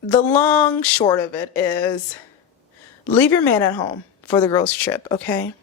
the long short of it is leave your man at home for the girls' trip, okay?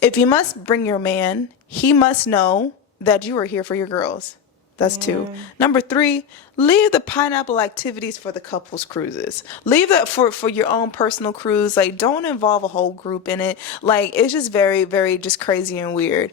If you must bring your man, he must know that you are here for your girls. That's 2. Number 3, leave the pineapple activities for the couples cruises. Leave that for your own personal cruise. Like, don't involve a whole group in it. Like, it's just very, very just crazy and weird.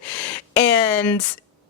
And,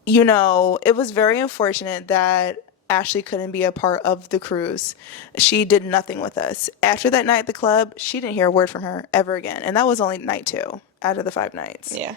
it was very unfortunate that Ashley couldn't be a part of the cruise. She did nothing with us. After that night at the club, she didn't hear a word from her ever again. And that was only night 2 out of the 5 nights. Yeah.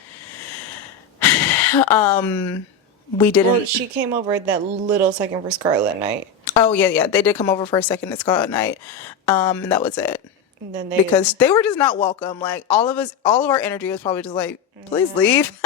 We didn't. Well, she came over that little second for Scarlet night. Oh yeah. They did come over for a second at Scarlet night, and that was it. And then because they were just not welcome. Like all of our energy was probably just like, please leave.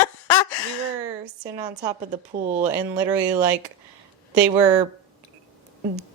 We were sitting on top of the pool, and literally like they were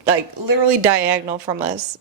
like literally diagonal from us.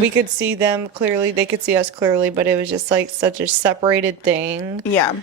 We could see them clearly, they could see us clearly, but it was just like such a separated thing. Yeah.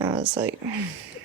I was like,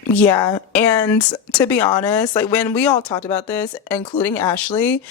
yeah. And to be honest, like when we all talked about this, including Ashley,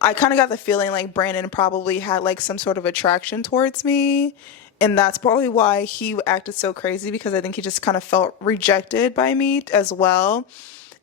I kind of got the feeling like Brandon probably had like some sort of attraction towards me. And that's probably why he acted so crazy, because I think he just kind of felt rejected by me as well.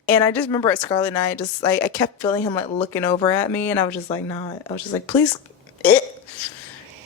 And I just remember at Scarlet Night, just like I kept feeling him like looking over at me, and I was just like, nah. I was just like, please.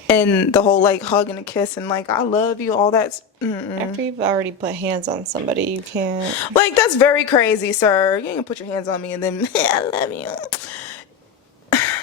And the whole like hug and a kiss and like I love you, all that. after you've already put hands on somebody, you can't. Like that's very crazy, sir. You ain't gonna put your hands on me and then I love you.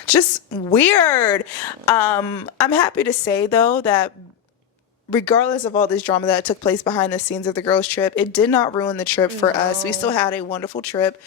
Just weird. I'm happy to say though that regardless of all this drama that took place behind the scenes of the girls' trip, it did not ruin the trip for us. We still had a wonderful trip.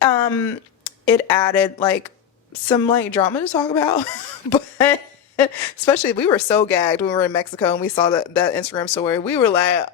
It added like some like drama to talk about, but especially we were so gagged when we were in Mexico and we saw that Instagram story. We were like,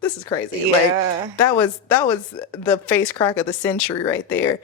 this is crazy. Yeah. Like that was the face crack of the century right there.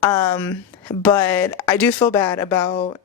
But I do feel bad about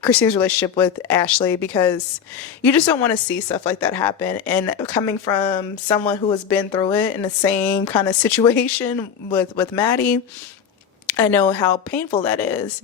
Christine's relationship with Ashley, because you just don't want to see stuff like that happen. And coming from someone who has been through it in the same kind of situation with Maddie, I know how painful that is.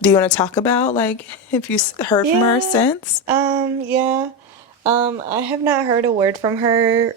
Do you want to talk about like if you heard from her since? Yeah. I have not heard a word from her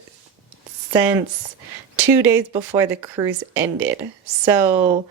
since 2 days before the cruise ended. So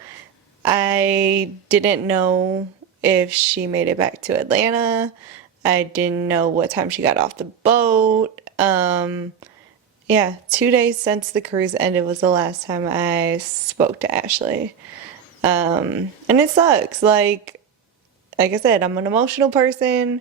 I didn't know if she made it back to Atlanta. I didn't know what time she got off the boat. Yeah, 2 days since the cruise ended was the last time I spoke to Ashley. And it sucks. Like I said, I'm an emotional person,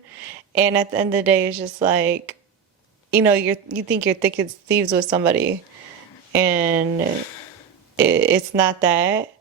and at the end of the day, it's just like, you think you're thick as thieves with somebody, and it's not that.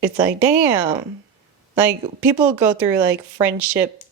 It's like, damn. Like, people go through like friendship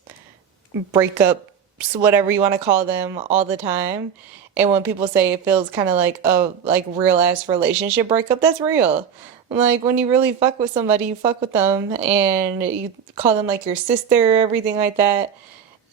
breakups, whatever you want to call them, all the time. And when people say it feels kind of like a real ass relationship breakup, that's real. Like, when you really fuck with somebody, you fuck with them and you call them like your sister, everything like that.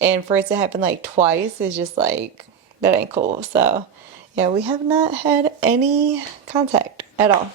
And for it to happen like twice is just like, that ain't cool. So, yeah, we have not had any contact at all.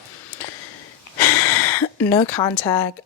No contact.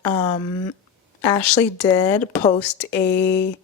Ashley did post a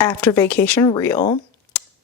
after vacation reel,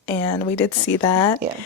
and we did see that. Yeah.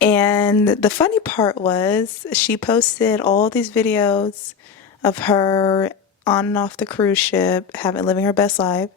And the funny part was she posted all these videos of her on and off the cruise ship, living her best life.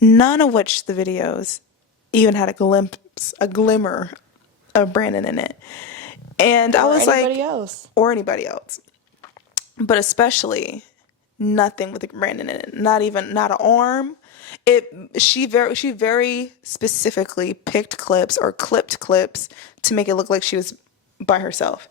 None of which the videos even had a glimmer of Brandon in it. And I was like, or anybody else, but especially nothing with Brandon in it. Not an arm. She very specifically picked clips or clipped clips to make it look like she was by herself.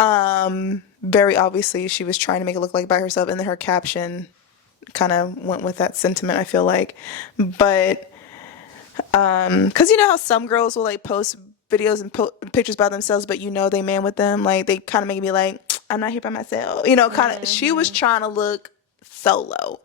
Very obviously she was trying to make it look like by herself, and then her caption kind of went with that sentiment, I feel like. But because you know how some girls will like post videos and pictures by themselves, but they man with them, like they kind of make me like, I'm not here by myself, kind of. She was trying to look solo.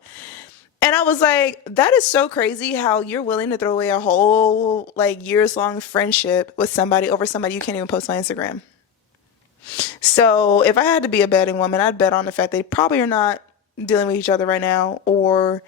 And I was like, that is so crazy how you're willing to throw away a whole like years long friendship with somebody over somebody you can't even post on Instagram. So if I had to be a betting woman, I'd bet on the fact they probably are not dealing with each other right now, or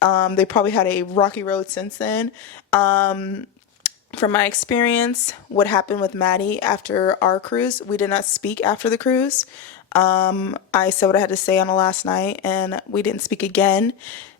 they probably had a rocky road since then. From my experience, what happened with Maddie after our cruise, we did not speak after the cruise. I said what I had to say on the last night, and we didn't speak again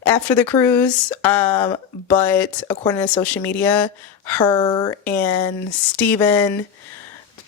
after the cruise. But according to social media, her and Steven,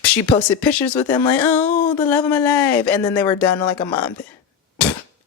she posted pictures with him like, oh, the love of my life. And then they were done in like a month.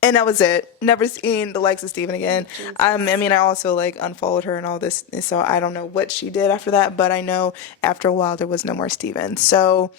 And that was it. Never seen the likes of Steven again. I also like unfollowed her and all this. So I don't know what she did after that. But I know after a while there was no more Steven. So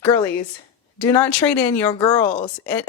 girlies, do not trade in your girls. And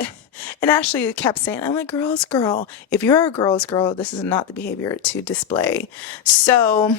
Ashley kept saying, I'm a girl's girl. If you're a girl's girl, this is not the behavior to display. So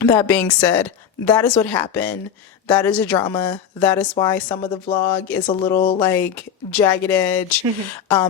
that being said, that is what happened. That is a drama. That is why some of the vlog is a little like jagged edge,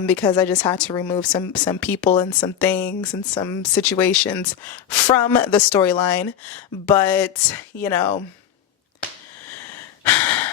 because I just had to remove some people and some things and some situations from the storyline. But,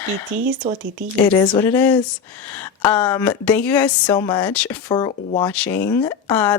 It is what it is. It is what it is. Thank you guys so much for watching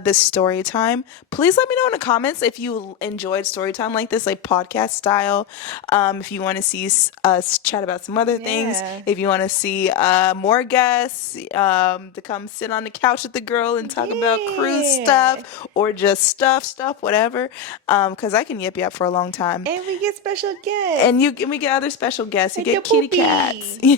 this story time. Please let me know in the comments if you enjoyed story time like this, like podcast style. If you want to see us chat about some other things. If you want to see more guests to come sit on the couch with the girl and talk about cruise stuff or just stuff, whatever. Because I can yip you up for a long time. And we get special guests. And we get other special guests. You get kitty cats. He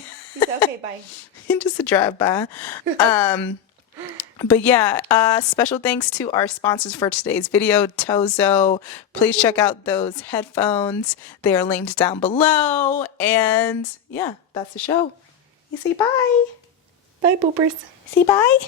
said, okay, bye. Just a drive-by. But yeah, special thanks to our sponsors for today's video, Tozo. Please check out those headphones. They are linked down below. And yeah, that's the show. You say bye. Bye, boopers. Say bye.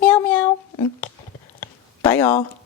Meow, meow. Bye, y'all.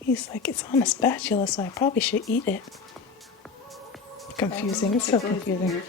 He's like, it's on a spatula, so I probably should eat it. Confusing. It's so confusing.